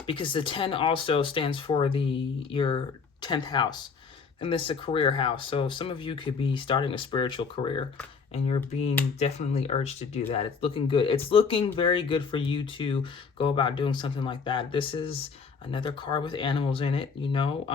Because the 10 also stands for your 10th house, and this is a career house. So some of you could be starting a spiritual career, and you're being definitely urged to do that. It's looking good. It's looking very good for you to go about doing something like that. This is another card with animals in it, you know,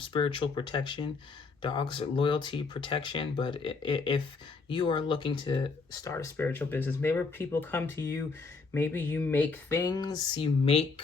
spiritual protection, dogs, loyalty, protection. But if you are looking to start a spiritual business, maybe people come to you, maybe you make things, you make,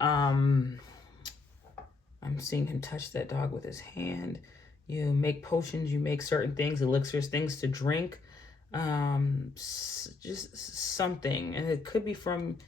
I'm seeing him touch that dog with his hand. You make potions, you make certain things, elixirs, things to drink, just something. And it could be from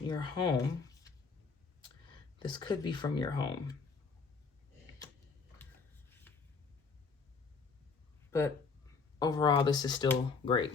your home. This could be from your home. But overall, this is still great.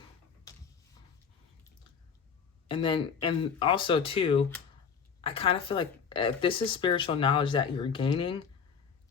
And also too, I kind of feel like if this is spiritual knowledge that you're gaining,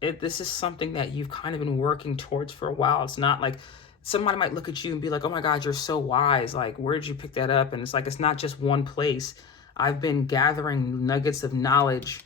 this is something that you've kind of been working towards for a while. It's not like somebody might look at you and be like, oh my God, you're so wise. Like, where did you pick that up? And it's like, it's not just one place. I've been gathering nuggets of knowledge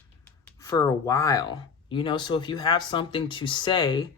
for a while, you know? So if you have something to say,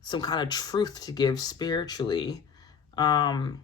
some kind of truth to give spiritually, don't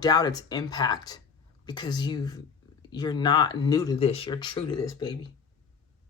doubt its impact, because you're not new to this. You're true to this, baby.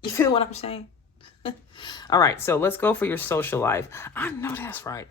You feel what I'm saying? All right, so let's go for your social life. I know that's right.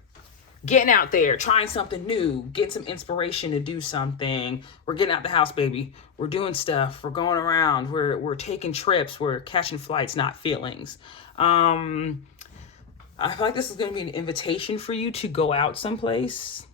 Getting out there, trying something new, get some inspiration to do something. We're getting out the house, baby. We're doing stuff. We're going around. We're taking trips. We're catching flights, not feelings. I feel like this is going to be an invitation for you to go out someplace,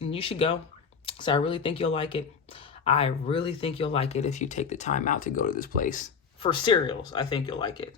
and you should go. So I really think you'll like it. I really think you'll like it if you take the time out to go to this place. For cereals, I think you'll like it.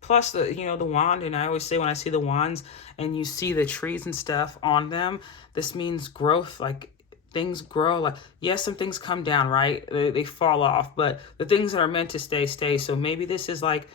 Plus the wand, and I always say when I see the wands and you see the trees and stuff on them, this means growth. Like, things grow. Like, yes, some things come down, right? They fall off, but the things that are meant to stay. So maybe this is like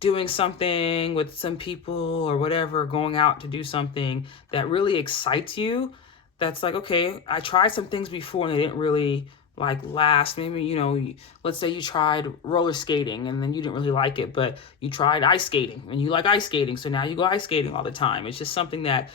doing something with some people or whatever, going out to do something that really excites you. That's like, okay, I tried some things before and they didn't really like last. Maybe, let's say you tried roller skating and then you didn't really like it, but you tried ice skating and you like ice skating. So now you go ice skating all the time. It's just something that,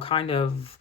kind of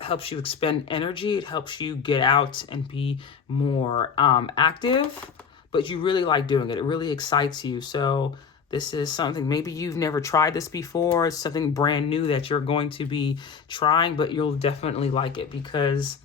helps you expend energy. It helps you get out and be more active, but you really like doing it. It really excites you. So this is something, maybe you've never tried this before. It's something brand new that you're going to be trying, but you'll definitely like it, because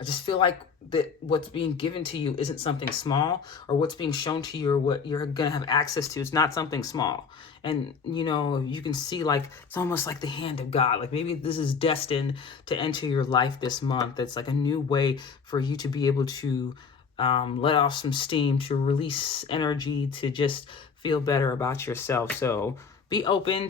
I just feel like that what's being given to you isn't something small, or what's being shown to you or what you're going to have access to. It's not something small. And, you can see like, it's almost like the hand of God. Like, maybe this is destined to enter your life this month. It's like a new way for you to be able to let off some steam, to release energy, to just feel better about yourself. So be open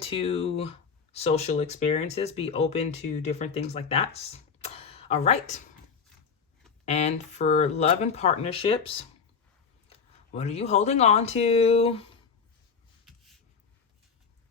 to social experiences, be open to different things like that. All right. And for love and partnerships, what are you holding on to?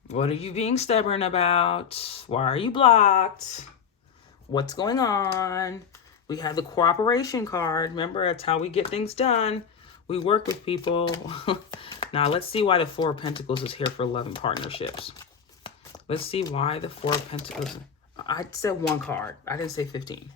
What are you being stubborn about? Why are you blocked? What's going on? We have the cooperation card. Remember, that's how we get things done. We work with people. Now, let's see why the Four of Pentacles is here for love and partnerships. Let's see why the Four of Pentacles. I said one card. I didn't say 15.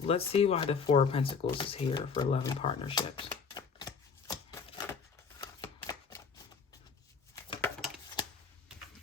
Let's see why the Four of Pentacles is here for love and partnerships.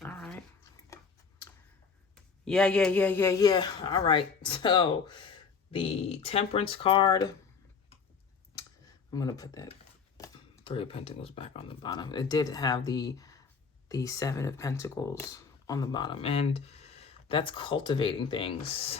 All right. Yeah. All right. So the Temperance card. I'm going to put that Three of Pentacles back on the bottom. It did have the Seven of Pentacles on the bottom. And that's cultivating things.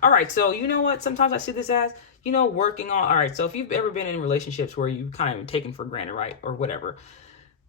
All right, so you know what? Sometimes I see this as, working on, all right, so if you've ever been in relationships where you kind of taken for granted, right, or whatever,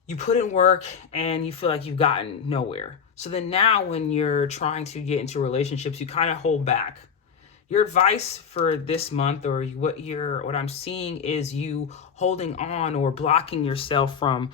you put in work and you feel like you've gotten nowhere. So then now when you're trying to get into relationships, you kind of hold back. Your advice for this month, or what I'm seeing is you holding on or blocking yourself from,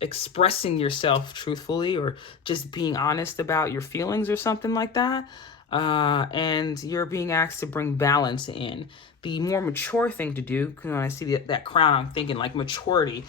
expressing yourself truthfully, or just being honest about your feelings or something like that. And you're being asked to bring balance in. The more mature thing to do, when I see that crown, I'm thinking like maturity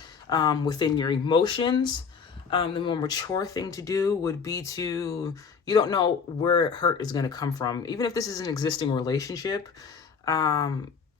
within your emotions. The more mature thing to do would be you don't know where hurt is going to come from. Even if this is an existing relationship,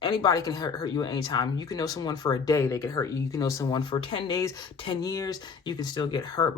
anybody can hurt you at any time. You can know someone for a day, they could hurt you. You can know someone for 10 days, 10 years, you can still get hurt.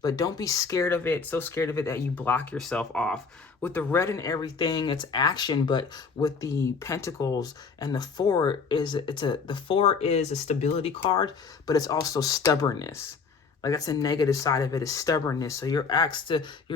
But don't be scared of it, so scared of it that you block yourself off. With the red and everything, it's action, but with the Pentacles and the Four the Four is a stability card, but it's also stubbornness. Like that's a negative side of it, is stubbornness. So you're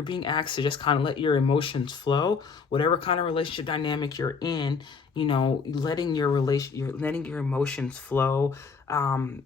being asked to just kind of let your emotions flow, whatever kind of relationship dynamic you're in, letting your emotions flow,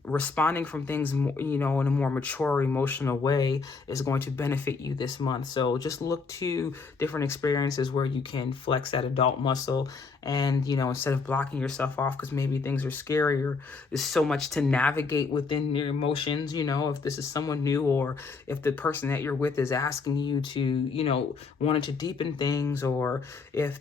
responding from things, in a more mature emotional way is going to benefit you this month. So just look to different experiences where you can flex that adult muscle and, instead of blocking yourself off because maybe things are scary or there's so much to navigate within your emotions, if this is someone new or if the person that you're with is asking you to, wanting to deepen things, or if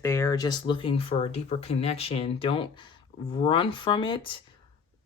they're just looking for a deeper connection, don't run from it.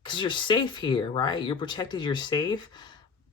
Because you're safe here, right? You're protected, you're safe.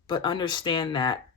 But understand that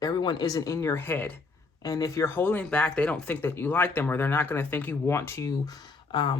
everyone isn't in your head. And if you're holding back, they don't think that you like them, or they're not going to think you want to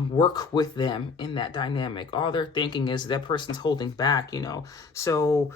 work with them in that dynamic. All they're thinking is that person's holding back, So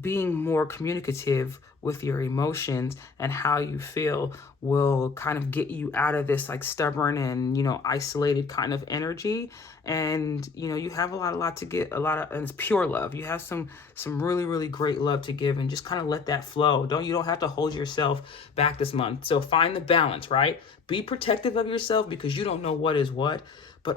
being more communicative with your emotions and how you feel will kind of get you out of this like stubborn and, isolated kind of energy. And, you have a lot to get, and it's pure love. You have some really, really great love to give, and just kind of let that flow. You don't have to hold yourself back this month. So find the balance, right? Be protective of yourself because you don't know what is what. But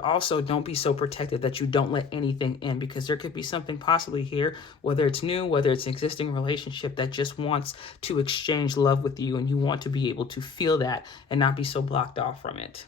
also don't be so protective that you don't let anything in, because there could be something possibly here, whether it's new, whether it's an existing relationship that just wants to exchange love with you, and you want to be able to feel that and not be so blocked off from it.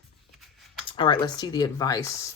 All right, let's see the advice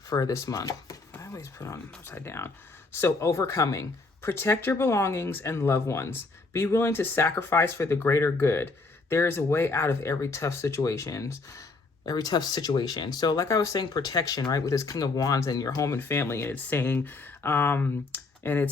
for this month. I always put on upside down. So overcoming. Protect your belongings and loved ones. Be willing to sacrifice for the greater good. There is a way out of every tough situation. So like I was saying, protection, right? With this King of Wands and your home and family. And it's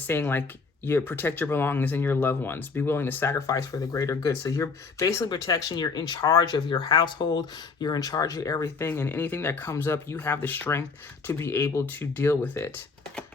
saying, like, you protect your belongings and your loved ones. Be willing to sacrifice for the greater good. So you're basically protection. You're in charge of your household. You're in charge of everything, and anything that comes up, you have the strength to be able to deal with it.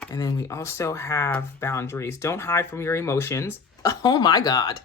And then we also have boundaries. Don't hide from your emotions. Oh my God.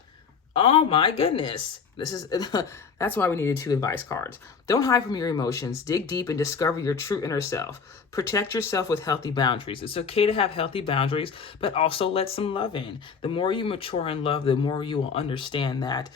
Oh my goodness. That's why we needed 2 advice cards. Don't hide from your emotions. Dig deep and discover your true inner self. Protect yourself with healthy boundaries. It's okay to have healthy boundaries, but also let some love in. The more you mature in love, the more you will understand that,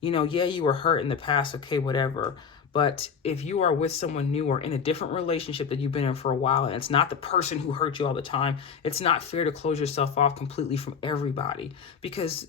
you were hurt in the past, okay, whatever. But if you are with someone new or in a different relationship that you've been in for a while, and it's not the person who hurt you all the time, it's not fair to close yourself off completely from everybody, because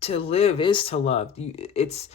to live is to love. It's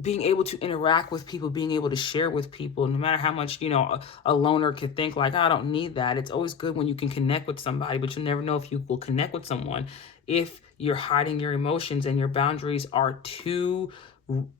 being able to interact with people, being able to share with people, no matter how much, a loner could think like, I don't need that. It's always good when you can connect with somebody, but you'll never know if you will connect with someone if you're hiding your emotions and your boundaries are too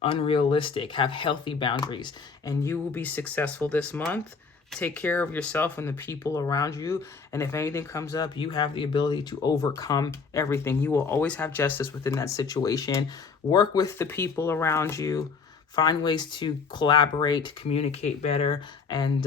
unrealistic. Have healthy boundaries, and you will be successful this month. Take care of yourself and the people around you. And if anything comes up, you have the ability to overcome everything. You will always have justice within that situation. Work with the people around you. Find ways to collaborate, communicate better. And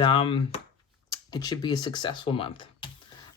it should be a successful month.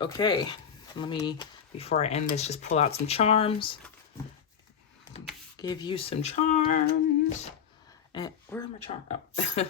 Okay, let me, before I end this, just pull out some charms. Give you some charms. And where are my charms? Oh.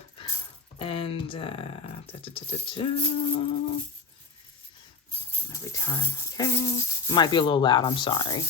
And every time, okay. It might be a little loud, I'm sorry.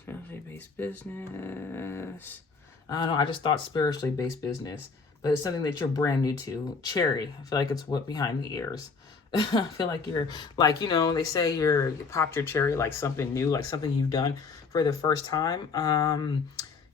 Spiritually based business. I don't know, I just thought spiritually based business. But it's something that you're brand new to. Cherry. I feel like it's what behind the ears. I feel like you're like, you know, they say you popped your cherry like something new, like something you've done for the first time.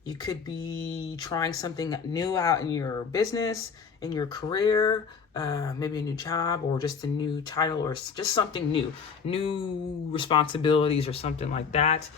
You could be trying something new out in your business, in your career, maybe a new job or just a new title or just something new responsibilities or something like that.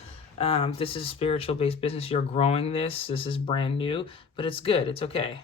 This is spiritual based business. You're growing this. This is brand new, but it's good. It's okay.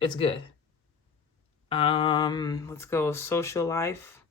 It's good. Let's go social life.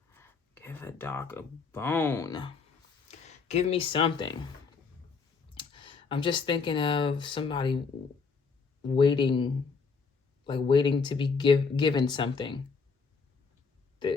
Give a dog a bone. Give me something. I'm just thinking of somebody waiting to be given something.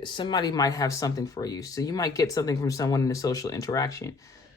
Somebody might have something for you. So you might get something from someone in a social interaction.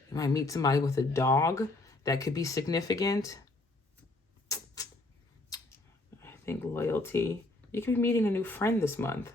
You might meet somebody with a dog that could be significant. I think loyalty. You could be meeting a new friend this month.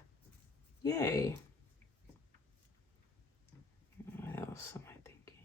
Yay. What else am I thinking?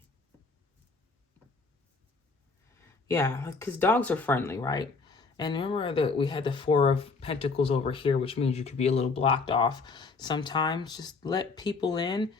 Yeah, because dogs are friendly, right? And remember that we had the Four of Pentacles over here, which means you could be a little blocked off sometimes. Just let people in,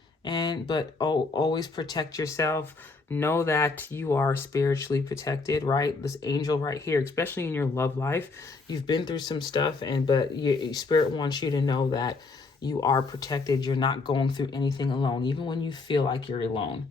but always protect yourself. Know that you are spiritually protected, right? This angel right here, especially in your love life, you've been through some stuff, but Spirit wants you to know that you are protected. You're not going through anything alone, even when you feel like you're alone.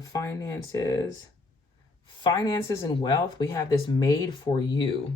Finances and wealth, we have this made for you.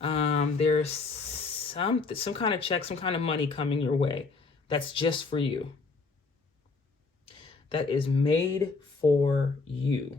There's some kind of check, some kind of money coming your way that's just for you. That is made for you.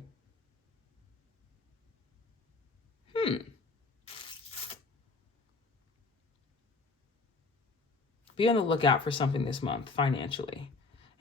Be on the lookout for something this month financially.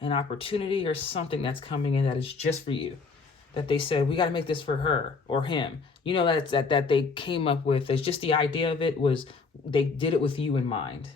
An opportunity or something that's coming in that is just for you. That they said, we got to make this for her or him. You know, that they came up with. It's just the idea of it was they did it with you in mind.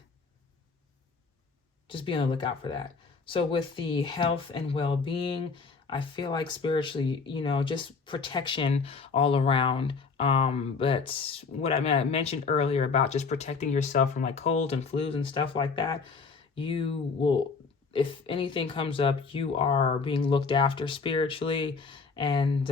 Just be on the lookout for that. So with the health and well-being, I feel like spiritually, you know, just protection all around. But what I mentioned earlier about just protecting yourself from like colds and flus and stuff like that, you will, if anything comes up, you are being looked after spiritually, and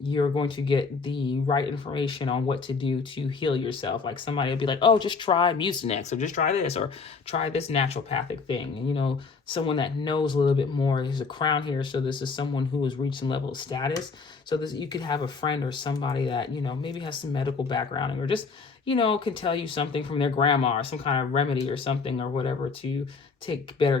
you're going to get the right information on what to do to heal yourself. Like somebody will be like, oh, just try Mucinex, or just try this, or try this naturopathic thing. And, you know, someone that knows a little bit more. There's a crown here, so this is someone who has reached some level of status. So this, you could have a friend or somebody that, you know, maybe has some medical background, or just, you know, can tell you something from their grandma or some kind of remedy or something or whatever to take better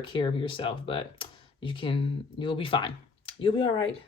care of yourself. But you'll be fine. You'll be all right.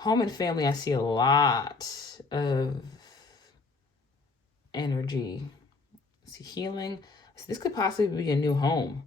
Home and family, I see a lot of energy. I see healing. So this could possibly be a new home.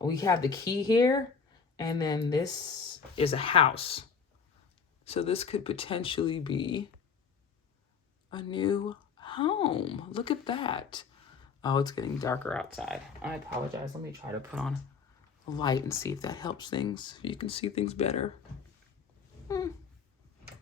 We have the key here, and then this is a house. So this could potentially be a new home. Look at that. Oh, it's getting darker outside. I apologize. Let me try to put on a light and see if that helps things. You can see things better.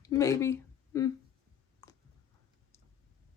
Maybe.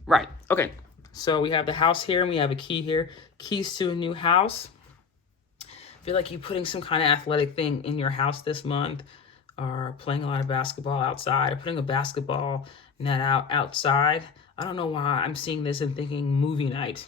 Right. Okay. So we have the house here and we have a key here. Keys to a new house. I feel like you're putting some kind of athletic thing in your house this month, or playing a lot of basketball outside, or putting a basketball net outside. I don't know why I'm seeing this and thinking movie night.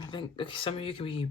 I think some of you can be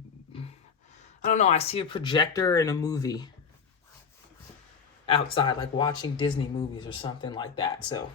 I don't know, I see a projector in a movie outside, like watching Disney movies or something like that. So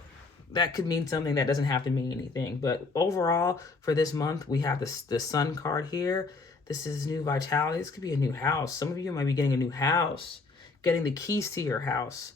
that could mean something, that doesn't have to mean anything. But overall, for this month, we have the Sun card here. This is new vitality. This could be a new house. Some of you might be getting a new house, getting the keys to your house.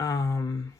And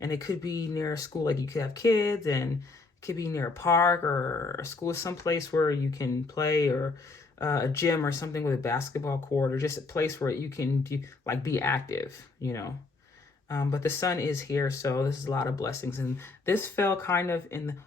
it could be near a school, like you could have kids, and it could be near a park or a school, someplace where you can play, or a gym or something with a basketball court, or just a place where you can like be active, you know. But the sun is here, so this is a lot of blessings. And this fell kind of in,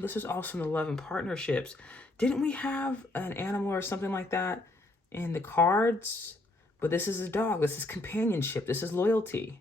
this is also in the love and partnerships. Didn't we have an animal or something like that in the cards? But this is a dog. This is companionship. This is loyalty.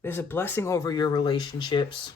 There's a blessing over your relationships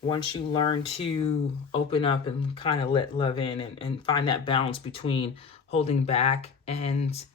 once you learn to open up and kind of let love in, and find that balance between holding back and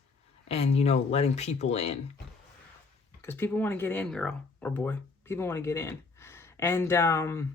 you know, letting people in. Because people want to get in, girl or boy. People want to get in. And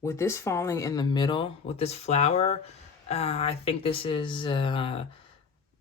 with this falling in the middle, with this flower, I think this is,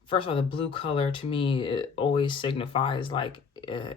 first of all, the blue color to me, it always signifies like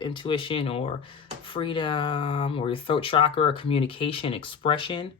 intuition or freedom, or your throat chakra, or communication, expression.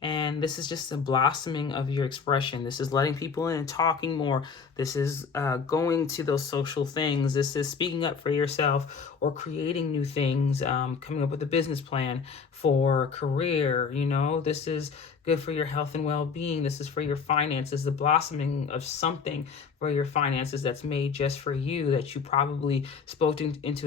And this is just a blossoming of your expression. This is letting people in and talking more. This is going to those social things. This is speaking up for yourself, or creating new things, coming up with a business plan for career. You know, this is good for your health and well-being. This is for your finances, the blossoming of something for your finances that's made just for you, that you probably spoke into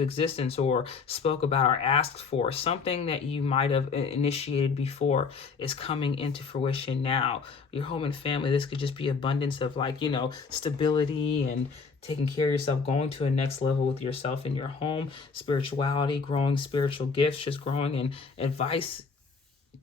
existence, or spoke about, or asked for. Something that you might have initiated before is coming into fruition now. Your home and family, this could just be abundance of, like, you know, stability and taking care of yourself, going to a next level with yourself in your home, spirituality, growing spiritual gifts, just growing in advice.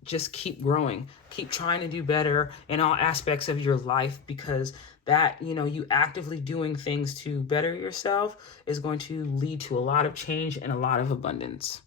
Just keep growing, keep trying to do better in all aspects of your life, because that, you know, you actively doing things to better yourself is going to lead to a lot of change and a lot of abundance.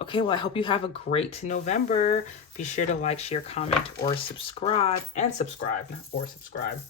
Okay, well, I hope you have a great November. Be sure to like, share, comment, or subscribe. And subscribe, or subscribe.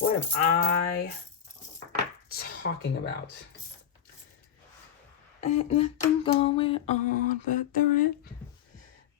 What am I talking about? Ain't nothing going on but the rent.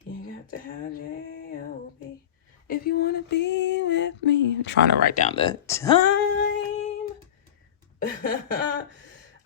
You got to have J-O-B if you want to be with me. I'm trying to write down the time.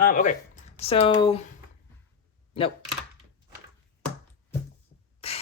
Okay, so, nope.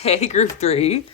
Hey, group 3.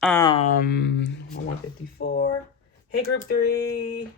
154. Hey, group 3.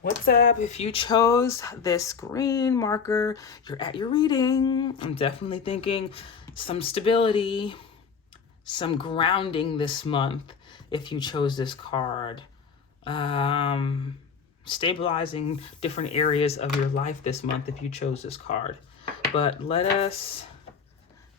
What's up? If you chose this green marker, you're at your reading. I'm definitely thinking some stability, some grounding this month if you chose this card. Stabilizing different areas of your life this month if you chose this card. But let us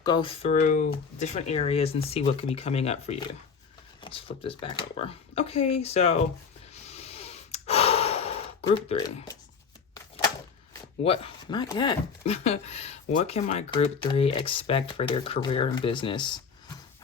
go through different areas and see what could be coming up for you. Let's flip this back over. Okay, so group 3. What? Not yet. What can my group 3 expect for their career and business?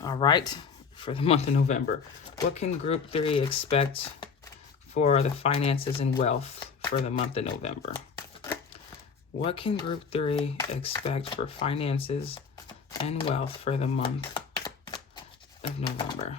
All right, for the month of November. What can group 3 expect for the finances and wealth for the month of November? What can group 3 expect for finances and wealth for the month of November?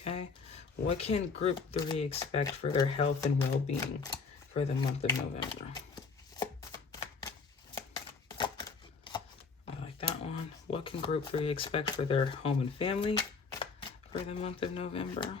Okay. What can group 3 expect for their health and well-being for the month of November? That one. What can group 3 expect for their home and family for the month of November?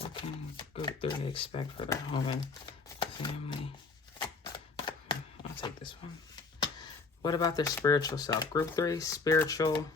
What can group 3 expect for their home and family? I'll take this one. What about their spiritual self? Group 3, spiritual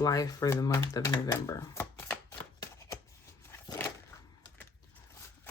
life for the month of November.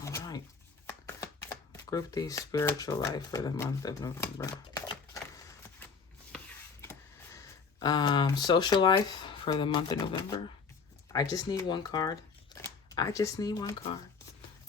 All right. Group 3, spiritual life for the month of November. Social life for the month of November. I just need one card. I just need one card.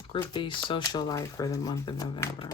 Group 3, social life for the month of November.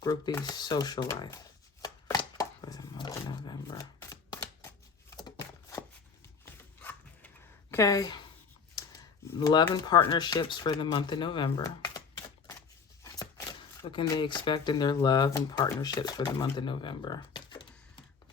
Group 3, social life Okay. Love and partnerships for the month of November. What can they expect in their love and partnerships for the month of November?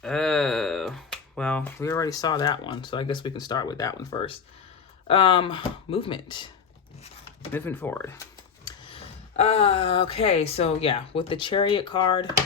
Well, we already saw that one, so I guess we can start with that one first. Movement forward. Okay, so yeah, with the Chariot card,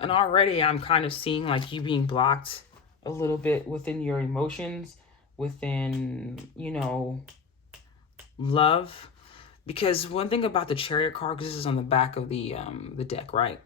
and already I'm kind of seeing like you being blocked a little bit within your emotions, within, you know, love. Because one thing about the Chariot card, because this is on the back of the deck, right?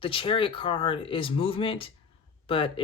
The Chariot card is movement, but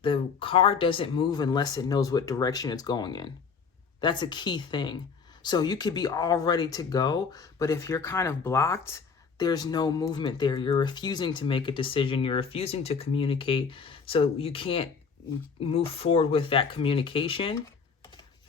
the card doesn't move unless it knows what direction it's going in. That's a key thing. So you could be all ready to go, but if you're kind of blocked, there's no movement there. You're refusing to make a decision. You're refusing to communicate. So you can't move forward with that communication.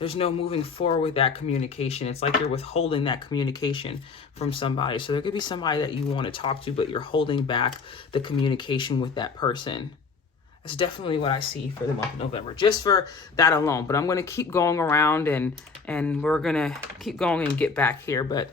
There's no moving forward with that communication. It's like you're withholding that communication from somebody. So there could be somebody that you want to talk to, but you're holding back the communication with that person. That's definitely what I see for the month of November, just for that alone. But I'm going to keep going around and we're going to keep going and get back here. But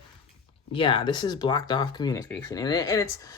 yeah, this is blocked off communication. And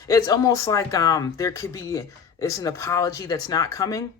it's almost like there could be, it's an apology that's not coming,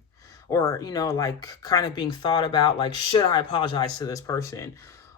or, you know, like kind of being thought about, like, should I apologize to this person?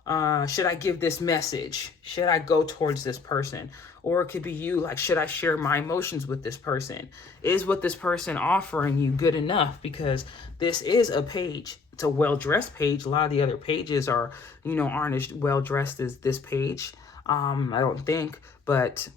Should I give this message? Should I go towards this person? Or it could be you, like, should I share my emotions with this person? Is what this person offering you good enough? Because this is a page. It's a well-dressed page. A lot of the other pages are, you know, aren't as well-dressed as this page. I don't think, but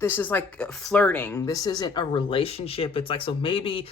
this is like flirting. This isn't a relationship. It's like, so maybe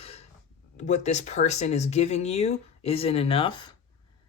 what this person is giving you isn't enough.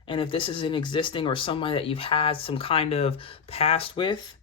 And if this isn't existing, or somebody that you've had some kind of past with,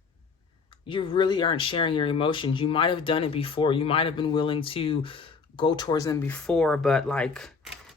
you really aren't sharing your emotions. You might have done it before. You might have been willing to go towards them before, but like,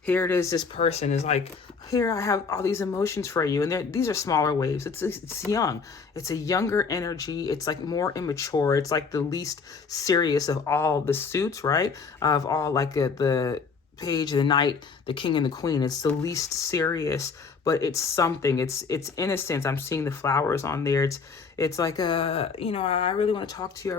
here it is. This person is like, here, I have all these emotions for you. And these are smaller waves. It's young. It's a younger energy. It's like more immature. It's like the least serious of all the suits, right? Of all, like the page, the knight, the king, and the queen. It's the least serious, but it's something. It's innocence. I'm seeing the flowers on there. It's like you know, I really want to talk to you. I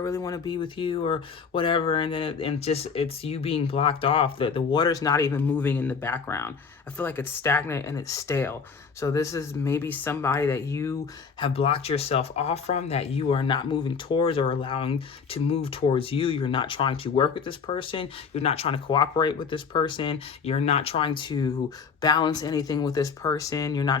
really want to be with you, or whatever. And then it's you being blocked off. The water's not even moving in the background. I feel like it's stagnant and it's stale. So this is maybe somebody that you have blocked yourself off from, that you are not moving towards or allowing to move towards you. You're not trying to work with this person. You're not trying to cooperate with this person. You're not trying to balance anything with this person. You're not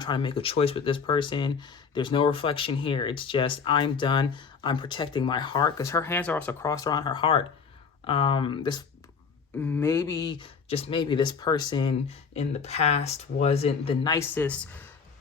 trying to make a choice with this person. There's no reflection here. It's just, I'm done. I'm protecting my heart, because her hands are also crossed around her heart. Maybe this person in the past wasn't the nicest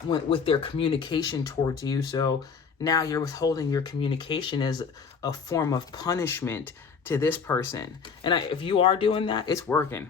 with their communication towards you. So now you're withholding your communication as a form of punishment to this person. And if you are doing that, it's working.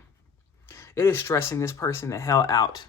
It is stressing this person the hell out.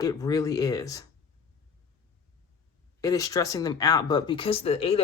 It really is. It is stressing them out. But because the Eight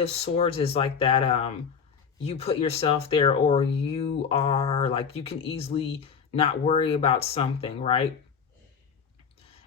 of Swords is like that, you put yourself there, or you are like, you can easily not worry about something, right?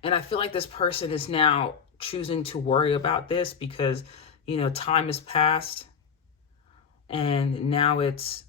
And I feel like this person is now choosing to worry about this because, you know, time has passed, and now it's,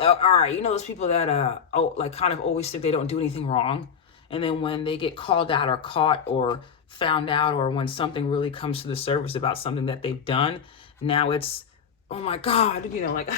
all right, you know, those people that, like kind of always think they don't do anything wrong. And then when they get called out or caught or found out, or when something really comes to the surface about something that they've done, now it's, oh my God, you know, like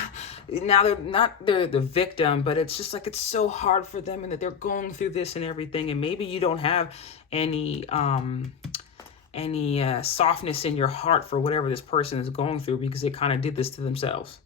now they're the victim, but it's just like, it's so hard for them, and that they're going through this and everything. And maybe you don't have any softness in your heart for whatever this person is going through, because they kind of did this to themselves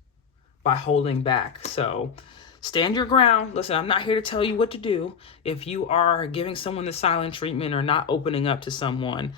by holding back. So stand your ground. Listen, I'm not here to tell you what to do. If you are giving someone the silent treatment or not opening up to someone,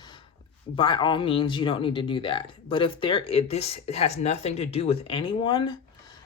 by all means, you don't need to do that. But if this has nothing to do with anyone,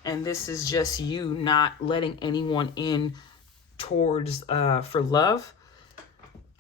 and this is just you not letting anyone in towards for love,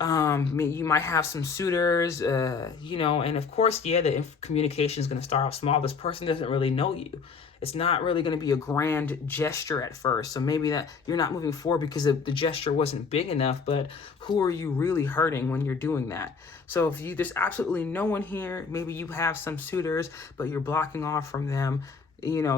you might have some suitors, you know, and of course, yeah, the communication is going to start off small. This person doesn't really know you. It's not really going to be a grand gesture at first. So maybe that you're not moving forward because the gesture wasn't big enough, but who are you really hurting when you're doing that? So if there's absolutely no one here, maybe you have some suitors, but you're blocking off from them,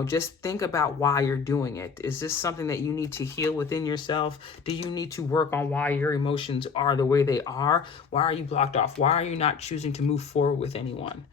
just think about why you're doing it. Is this something that you need to heal within yourself? Do you need to work on why your emotions are the way they are? Why are you blocked off? Why are you not choosing to move forward with anyone?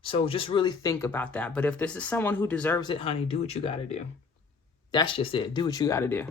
So just really think about that. But if this is someone who deserves it, honey, do what you got to do. That's just it. Do what you got to do.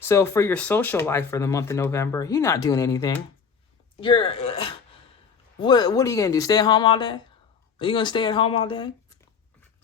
So for your social life for the month of November, you're not doing anything. What are you going to do? Stay at home all day? Are you going to stay at home all day?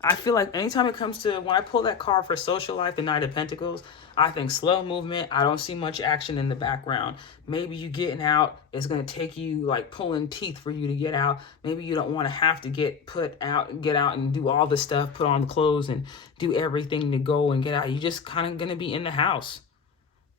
I feel like anytime it comes to, when I pull that card for social life, the Knight of Pentacles, I think slow movement. I don't see much action in the background. Maybe you getting out is going to take you like pulling teeth for you to get out. Maybe you don't want to have to get out and do all the stuff, put on the clothes and do everything to go and get out. You're just kind of going to be in the house.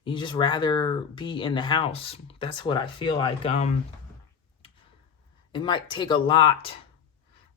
You just rather be in the house. That's what I feel like. It might take a lot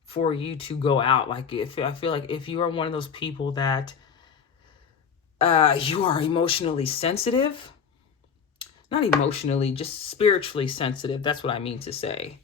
for you to go out. Like I feel like if you are one of those people that you are emotionally sensitive, not emotionally, just spiritually sensitive, that's what I mean to say,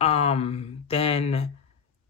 then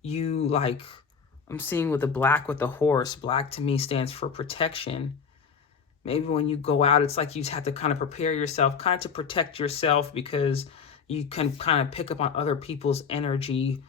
you like, I'm seeing with the black with the horse. Black to me stands for protection. Maybe when you go out, it's like you have to kind of prepare yourself, kind of to protect yourself, because you can kind of pick up on other people's energy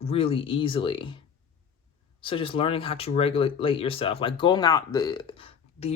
really easily. So just learning how to regulate yourself, like going out the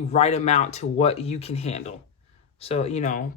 right amount to what you can handle. So,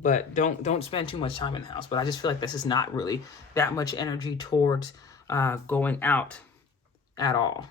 but don't spend too much time in the house. But I just feel like this is not really that much energy towards going out at all.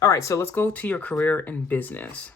All right, so let's go to your career and business.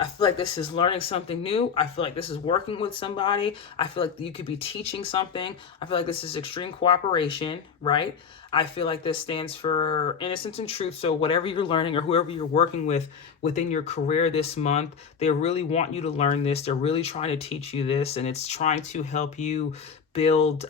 I feel like this is learning something new. I feel like this is working with somebody. I feel like you could be teaching something. I feel like this is extreme cooperation, right? I feel like this stands for innocence and truth. So whatever you're learning or whoever you're working with within your career this month, they really want you to learn this. They're really trying to teach you this, and it's trying to help you build,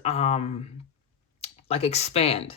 expand.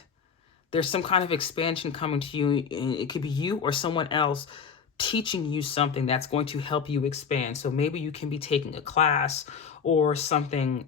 There's some kind of expansion coming to you. It could be you or someone else teaching you something that's going to help you expand. So maybe you can be taking a class or something,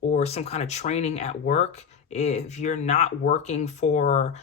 or some kind of training at work. If you're not working for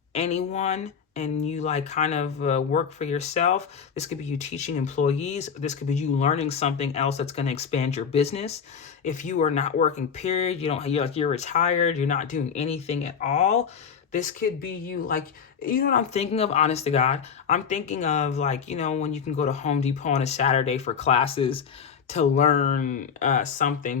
anyone and you work for yourself, this could be you teaching employees. This could be you learning something else that's going to expand your business. If you are not working, period, you're retired, you're not doing anything at all, this could be you, what I'm thinking of, honest to God? I'm thinking of when you can go to Home Depot on a Saturday for classes to learn something.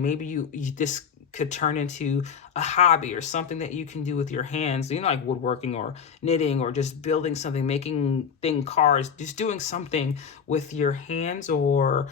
Maybe this could turn into a hobby or something that you can do with your hands, like woodworking or knitting or just building something, making cars, just doing something with your hands, or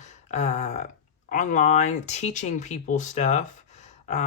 online teaching people stuff.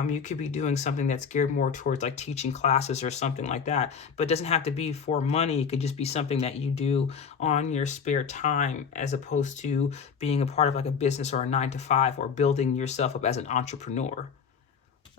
You could be doing something that's geared more towards teaching classes or something like that, but it doesn't have to be for money. It could just be something that you do on your spare time, as opposed to being a part of a business or a 9-to-5 or building yourself up as an entrepreneur.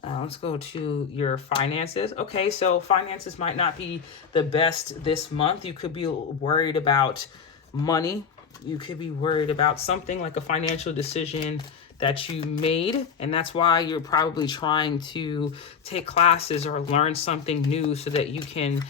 Let's go to your finances. Okay, so finances might not be the best this month. You could be worried about money. You could be worried about something like a financial decision that you made, and that's why you're probably trying to take classes or learn something new so that you can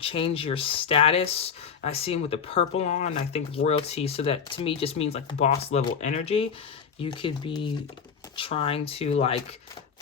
change your status. I see him with the purple on, I think royalty, so that to me just means boss level energy. You could be trying to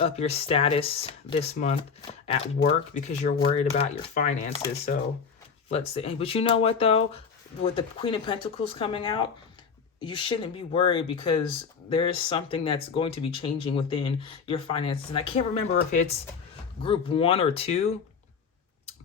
up your status this month at work because you're worried about your finances. So let's see. But you know what though, with the Queen of Pentacles coming out, you shouldn't be worried, because there's something that's going to be changing within your finances. And I can't remember if it's group 1 or 2,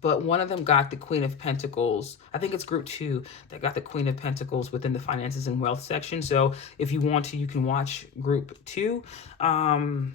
but one of them got the Queen of Pentacles. I think it's group 2 that got the Queen of Pentacles within the finances and wealth section. So if you want to, you can watch group 2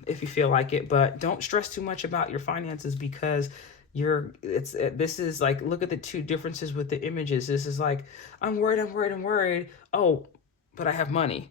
if you feel like it. But don't stress too much about your finances, because this is look at the two differences with the images. This is I'm worried. Oh, but I have money.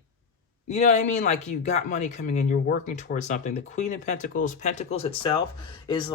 You know what I mean? You got money coming in, you're working towards something. The Queen of Pentacles itself is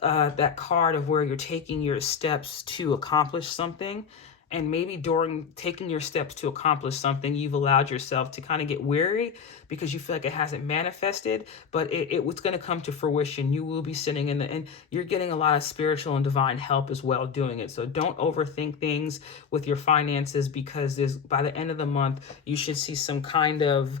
that card of where you're taking your steps to accomplish something. And maybe during taking your steps to accomplish something, you've allowed yourself to kind of get weary because you feel like it hasn't manifested, but it was going to come to fruition. You will be sitting in and you're getting a lot of spiritual and divine help as well doing it. So don't overthink things with your finances, because by the end of the month, you should see some kind of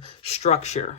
structure.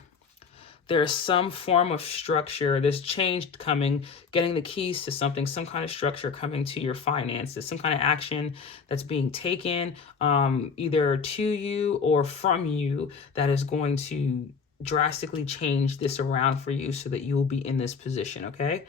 There's some form of structure, there's change coming, getting the keys to something, some kind of structure coming to your finances, some kind of action that's being taken either to you or from you that is going to drastically change this around for you so that you will be in this position, okay?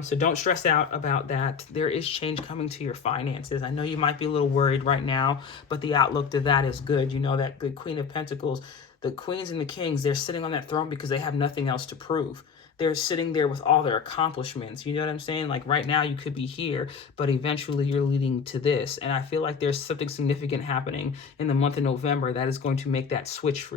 So don't stress out about that. There is change coming to your finances. I know you might be a little worried right now, but the outlook to that is good. You know that the Queen of Pentacles, the queens and the kings, they're sitting on that throne because they have nothing else to prove. They're sitting there with all their accomplishments. You know what I'm saying? Like right now you could be here, but eventually you're leading to this. And I feel like there's something significant happening in the month of November that is going to make that switch for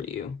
you.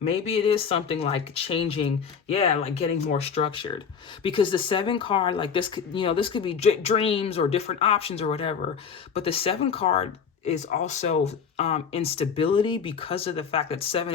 Maybe it is something like changing, like getting more structured. Because the 7 card, like this could, this could be dreams or different options or whatever. But the 7 card is also instability, because of the fact that 7,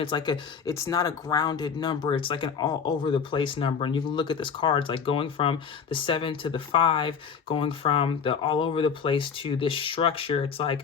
it's not a grounded number. It's like an all over the place number. And you can look at this card, it's like going from the 7 to the 5, going from the all over the place to this structure. It's like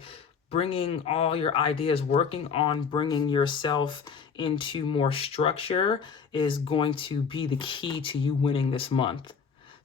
bringing all your ideas, working on bringing yourself into more structure is going to be the key to you winning this month.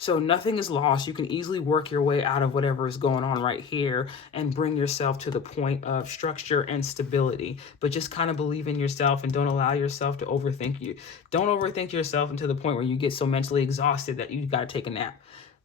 So nothing is lost. You can easily work your way out of whatever is going on right here and bring yourself to the point of structure and stability. But just kind of believe in yourself and don't allow yourself to overthink you. Don't overthink yourself into the point where you get so mentally exhausted that you got to take a nap.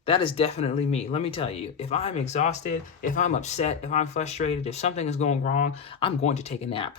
That is definitely me. Let me tell you, if I'm exhausted, if I'm upset, if I'm frustrated, if something is going wrong, I'm going to take a nap.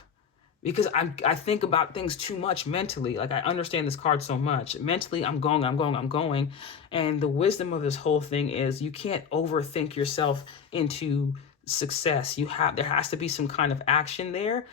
Because I think about things too much mentally. Like I understand this card so much. Mentally, I'm going. And the wisdom of this whole thing is you can't overthink yourself into success. There has to be some kind of action there.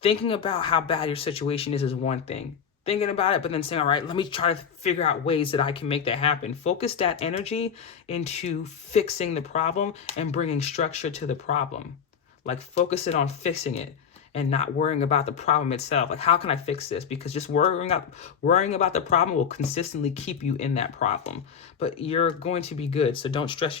Thinking about how bad your situation is one thing. Thinking about it, but then saying, all right, let me try to figure out ways that I can make that happen. Focus that energy into fixing the problem and bringing structure to the problem. Like focus it on fixing it and not worrying about the problem itself. Like, how can I fix this? Because just worrying about the problem will consistently keep you in that problem. But you're going to be good, so don't stress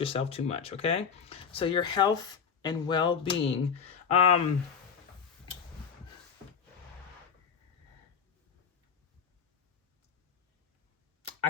yourself too much, okay? So your health and well-being. I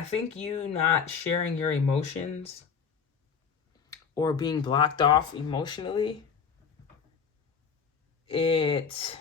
think you not sharing your emotions or being blocked off emotionally, it's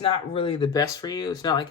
not really the best for you. It's not like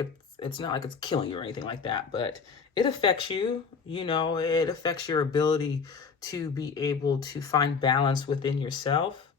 it's killing you or anything like that, but it affects you. It affects your ability to be able to find balance within yourself.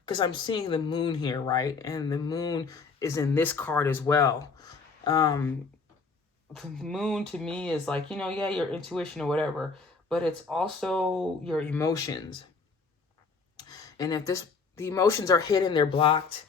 Because I'm seeing the moon here, right? And the moon is in this card as well. The moon to me is like, your intuition or whatever, but it's also your emotions. And if the emotions are hidden, they're blocked.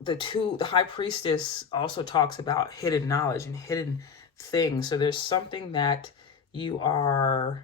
The High Priestess also talks about hidden knowledge and hidden things. So there's something that I don't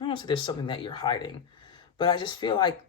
want to say there's something that you're hiding, but I just feel like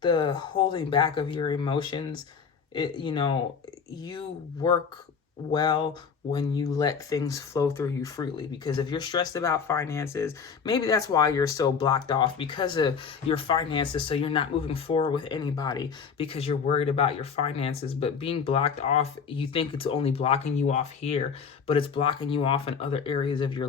the holding back of your emotions, you work well when you let things flow through you freely. Because if you're stressed about finances, maybe that's why you're so blocked off, because of your finances. So you're not moving forward with anybody because you're worried about your finances. But being blocked off, you think it's only blocking you off here, but it's blocking you off in other areas of your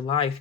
life,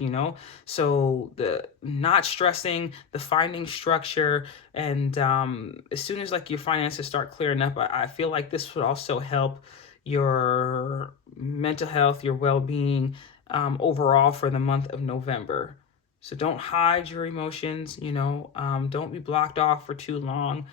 So the not stressing, the finding structure, and as soon as like your finances start clearing up, I feel like this would also help your mental health, your well-being overall for the month of November. So don't hide your emotions, don't be blocked off for too long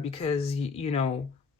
because,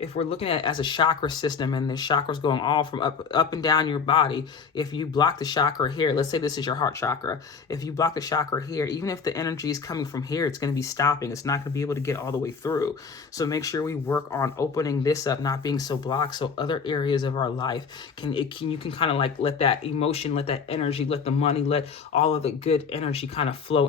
if we're looking at it as a chakra system and the chakras going all from up and down your body, if you block the chakra here, let's say this is your heart chakra. If you block the chakra here, even if the energy is coming from here, it's going to be stopping. It's not going to be able to get all the way through. So make sure we work on opening this up, not being so blocked, so other areas of our life you can kind of like let that emotion, let that energy, let the money, let all of the good energy kind of flow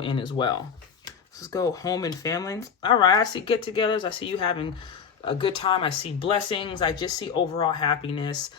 in as well. Let's go home and family. All right, I see get-togethers. I see you having a good time. I see blessings. I just see overall happiness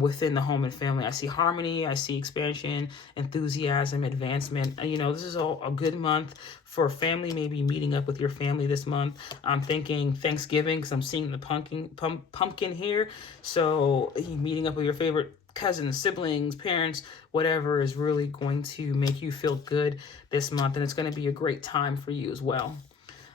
within the home and family. I see harmony. I see expansion, enthusiasm, advancement. You know, this is all a good month for family, maybe meeting up with your family this month. I'm thinking Thanksgiving because I'm seeing the pumpkin here. So meeting up with your favorite cousins, siblings, parents, whatever is really going to make you feel good this month. And it's going to be a great time for you as well.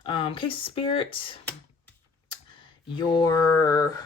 Okay, Spirit, your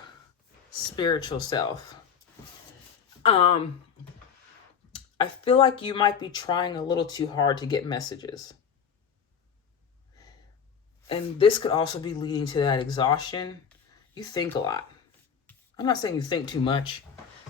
spiritual self. I feel like you might be trying a little too hard to get messages. And this could also be leading to that exhaustion. You think a lot. I'm not saying you think too much,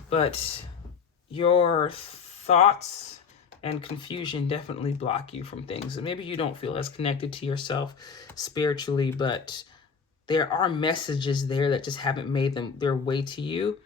but your thoughts and confusion definitely block you from things. And maybe you don't feel as connected to yourself spiritually, but there are messages there that just haven't made their way to you.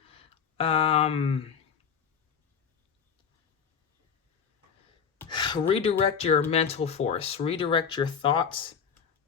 Redirect your mental force, redirect your thoughts.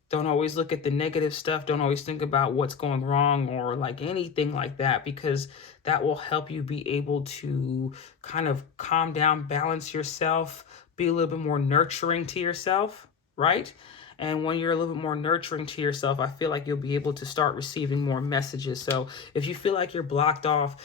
Don't always look at the negative stuff. Don't always think about what's going wrong or like anything like that, because that will help you be able to kind of calm down, balance yourself, be a little bit more nurturing to yourself, right? And when you're a little bit more nurturing to yourself, I feel like you'll be able to start receiving more messages. So if you feel like you're blocked off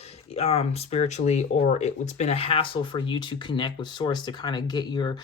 spiritually, or it's been a hassle for you to connect with Source to kind of get your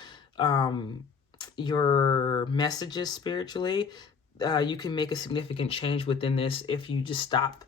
messages spiritually, you can make a significant change within this if you just stop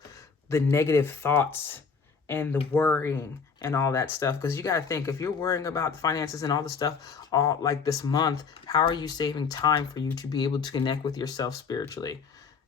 the negative thoughts and the worrying and all that stuff. Because you got to think, if you're worrying about the finances and all the stuff all like this month, how are you saving time for you to be able to connect with yourself spiritually?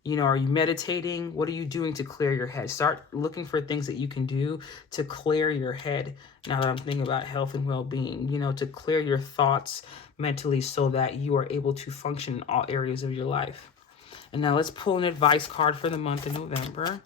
You know, are you meditating? What are you doing to clear your head? Start looking for things that you can do to clear your head. Now that I'm thinking about health and well-being, you know, to clear your thoughts mentally so that you are able to function in all areas of your life. And now let's pull an advice card for the month of November.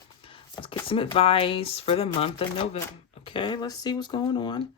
Let's get some advice for the month of November. Okay, let's see what's going on.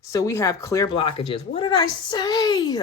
So we have clear blockages. What did I say?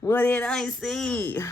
What did I say?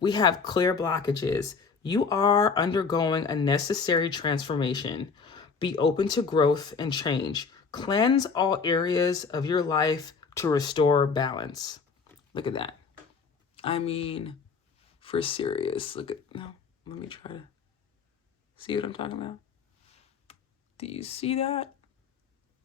We have clear blockages. You are undergoing a necessary transformation. Be open to growth and change. Cleanse all areas of your life to restore balance. Look at that. I mean, for serious. Let me try to see what I'm talking about. Do you see that?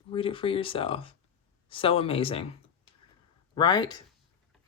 Read it for yourself. So amazing, right?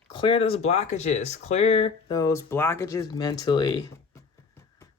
Clear those blockages. Clear those blockages mentally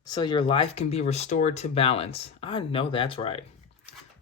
so your life can be restored to balance. I know that's right.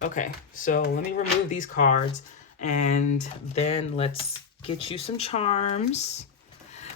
Okay, so let me remove these cards and then let's get you some charms.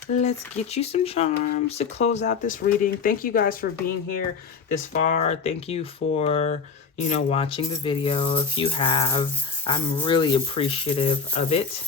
Let's get you some charms to close out this reading. Thank you guys for being here this far. Thank you for, watching the video. If you have, I'm really appreciative of it.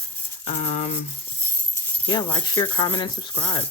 Like, share, comment, and subscribe.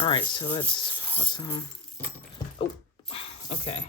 All right, so let's okay.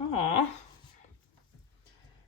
Aw.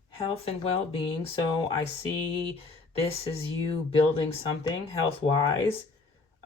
Health and well-being. So I see this is you building something health-wise.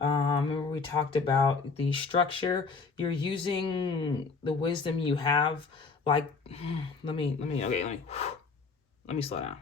Remember we talked about the structure. You're using the wisdom you have. Like, let me slow down.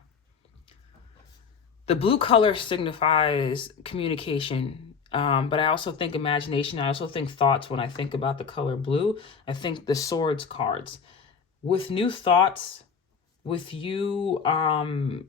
The blue color signifies communication. But I also think imagination. I also think thoughts when I think about the color blue. I think the swords cards. With new thoughts, with you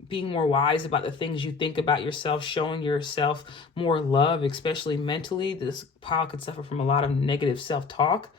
being more wise about the things you think about yourself, showing yourself more love, especially mentally. This pile could suffer from a lot of negative self-talk.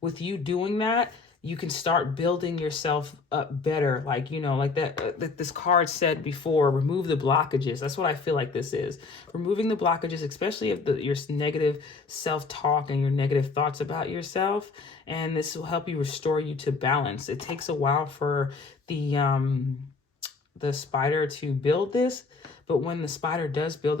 With you doing that, you can start building yourself up better. Like, like that this card said before, remove the blockages. That's what I feel like this is. Removing the blockages, especially of your negative self-talk and your negative thoughts about yourself. And this will help you restore you to balance. It takes a while for the spider to build this, but when the spider does build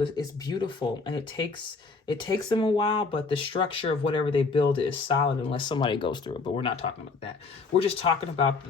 it, it's beautiful. And it takes them a while, but the structure of whatever they build is solid unless somebody goes through it. But we're not talking about that. We're just talking about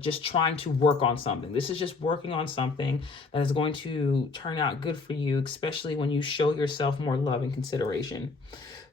just trying to work on something. This is just working on something that is going to turn out good for you, especially when you show yourself more love and consideration.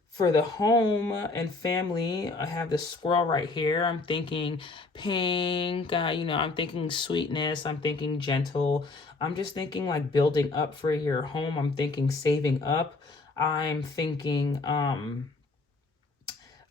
For the home and family, I have the squirrel right here. I'm thinking pink, I'm thinking sweetness. I'm thinking gentle. I'm just thinking like building up for your home. I'm thinking saving up. I'm thinking, I'm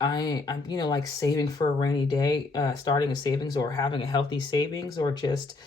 like saving for a rainy day, starting a savings or having a healthy savings, or just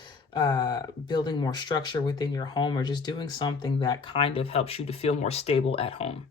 building more structure within your home, or just doing something that kind of helps you to feel more stable at home.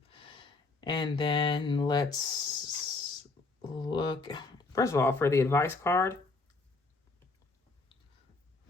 And then let's look, first of all, for the advice card.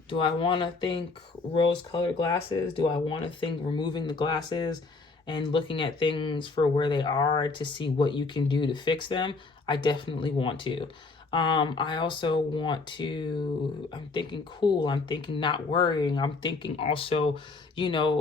Do I want to think rose-colored glasses? Do I want to think removing the glasses and looking at things for where they are to see what you can do to fix them? I definitely want to. I also want to, I'm thinking cool. I'm thinking not worrying. I'm thinking also,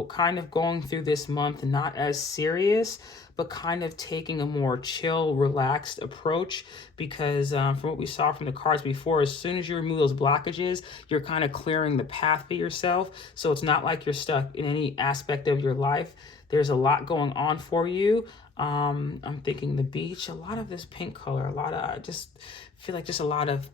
kind of going through this month not as serious, but kind of taking a more chill, relaxed approach, because from what we saw from the cards before, as soon as you remove those blockages, you're kind of clearing the path for yourself. So it's not like you're stuck in any aspect of your life. There's a lot going on for you. I'm thinking the beach, a lot of this pink color, I just feel like just a lot of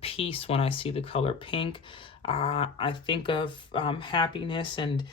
peace when I see the color pink. I think of happiness, and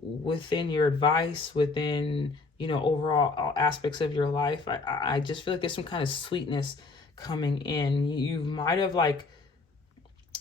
within your advice, within, overall aspects of your life, I just feel like there's some kind of sweetness coming in. You might have like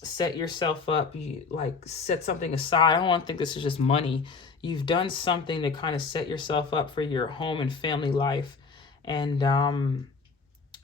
set yourself up, you like set something aside. I don't want to think this is just money. You've done something to kind of set yourself up for your home and family life. And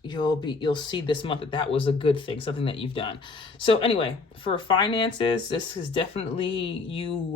you'll see this month that was a good thing, something that you've done. So anyway, for finances, this is definitely you.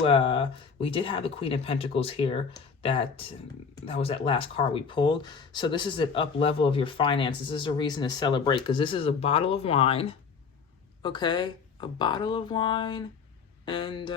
We did have the Queen of Pentacles here. That was that last card we pulled. So this is an up level of your finances. This is a reason to celebrate, because this is a bottle of wine. Okay, a bottle of wine, and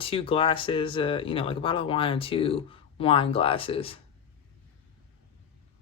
2 glasses. Like a bottle of wine and 2 wine glasses.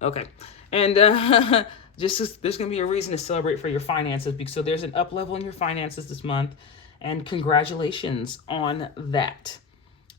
Okay. And there's going to be a reason to celebrate for your finances. So there's an up level in your finances this month. And congratulations on that.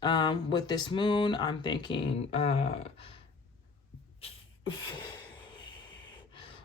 With this moon, I'm thinking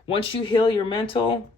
once you heal your mental,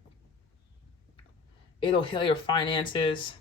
it'll heal your finances,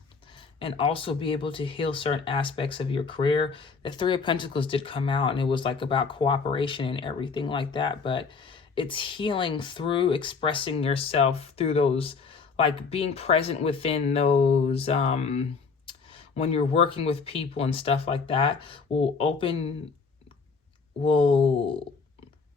and also be able to heal certain aspects of your career. The 3 of Pentacles did come out, and it was like about cooperation and everything like that. But it's healing through expressing yourself through those, like being present within those, when you're working with people and stuff like that, will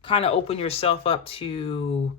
kind of open yourself up to,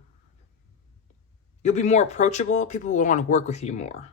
you'll be more approachable. People will want to work with you more.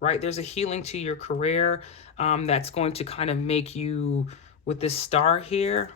Right? There's a healing to your career that's going to kind of make you, with this star here,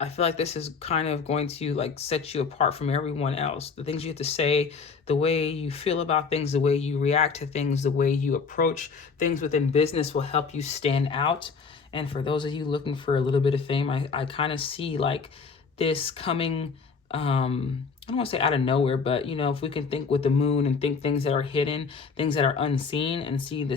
I feel like this is kind of going to like set you apart from everyone else. The things you have to say, the way you feel about things, the way you react to things, the way you approach things within business will help you stand out. And for those of you looking for a little bit of fame, I kind of see like this coming, I don't want to say out of nowhere, but if we can think with the moon and think things that are hidden, things that are unseen, and see the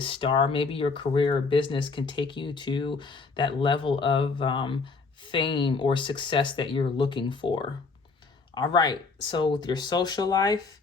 star, maybe your career or business can take you to that level of fame or success that you're looking for. All right. So with your social life,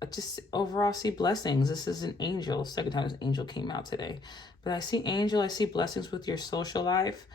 I just overall see blessings. This is an angel. Second time this angel came out today. But I see angel, I see blessings with your social life.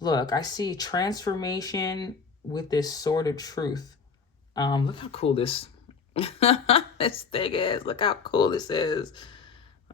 Look, I see transformation with this sword of truth. Look how cool this this thing is. Look how cool this is.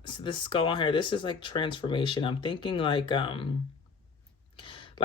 So this skull on here, this is like transformation. I'm thinking like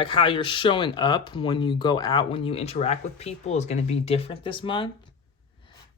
how you're showing up when you go out, when you interact with people is going to be different this month.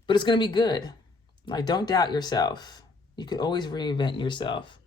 but it's going to be good. Like, don't doubt yourself. You could always reinvent yourself.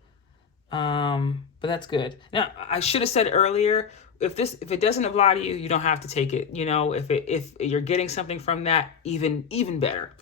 But that's good. Now, I should have said earlier, if it doesn't apply to you, you don't have to take it. You know, if you're getting something from that, even better.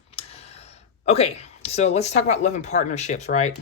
Okay, so let's talk about love and partnerships, right?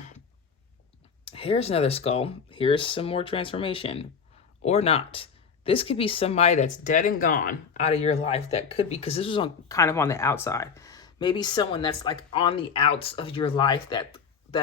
Here's another skull. Here's some more transformation, or not. This could be somebody that's dead and gone out of your life. That could be, because this was kind of on the outside. Maybe someone that's like on the outs of your life that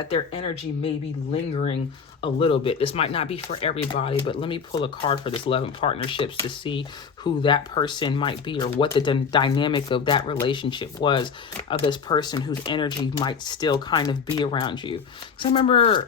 their energy may be lingering a little bit. This might not be for everybody, but let me pull a card for this love and partnerships to see who that person might be, or what the dynamic of that relationship was, of this person whose energy might still kind of be around you. So I remember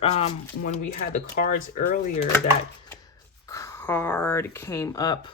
when we had the cards earlier, that card came up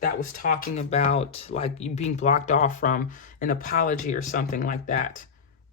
that was talking about like you being blocked off from an apology or something like that,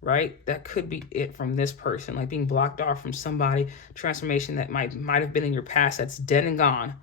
right? That could be it from this person, like being blocked off from somebody, transformation that might have been in your past that's dead and gone.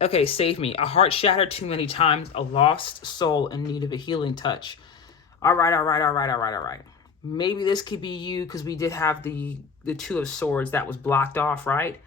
Okay, save me. A heart shattered too many times, a lost soul in need of a healing touch. All right. Maybe this could be you, because we did have the Two of Swords that was blocked off, right?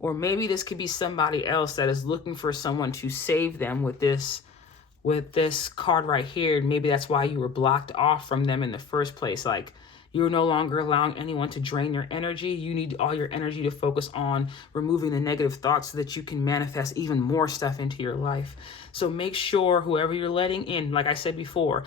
Or maybe this could be somebody else that is looking for someone to save them with this card right here. Maybe that's why you were blocked off from them in the first place. Like, you're no longer allowing anyone to drain your energy. You need all your energy to focus on removing the negative thoughts so that you can manifest even more stuff into your life. So make sure whoever you're letting in, like I said before,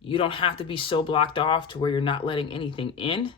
you don't have to be so blocked off to where you're not letting anything in,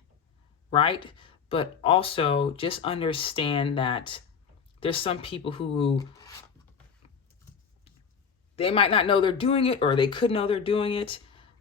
right? But also just understand that there's some people who, they might not know they're doing it, or they could know they're doing it,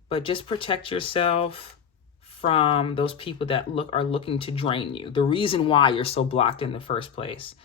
but just protect yourself from those people that are looking to drain you. The reason why you're so blocked in the first place.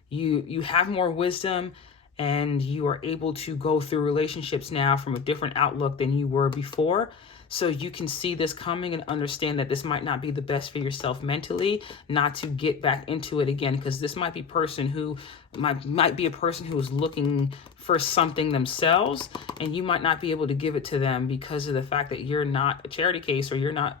You have more wisdom, and you are able to go through relationships now from a different outlook than you were before. So you can see this coming and understand that this might not be the best for yourself mentally, not to get back into it again, because this might be a person who is looking for something themselves, and you might not be able to give it to them because of the fact that you're not a charity case, or you're not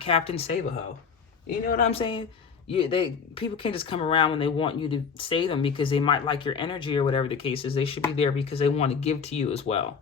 Captain Save-A-Ho. You know what I'm saying? People can't just come around when they want you to save them because they might like your energy or whatever the case is. They should be there because they want to give to you as well.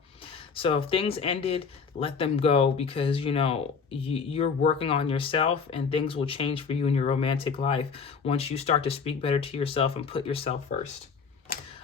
So if things ended, let them go, because, you know, you're working on yourself, and things will change for you in your romantic life once you start to speak better to yourself and put yourself first.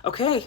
Okay,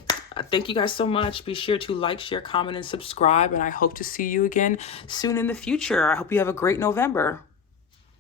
thank you guys so much. Be sure to like, share, comment, and subscribe, and I hope to see you again soon in the future. I hope you have a great November.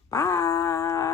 Bye.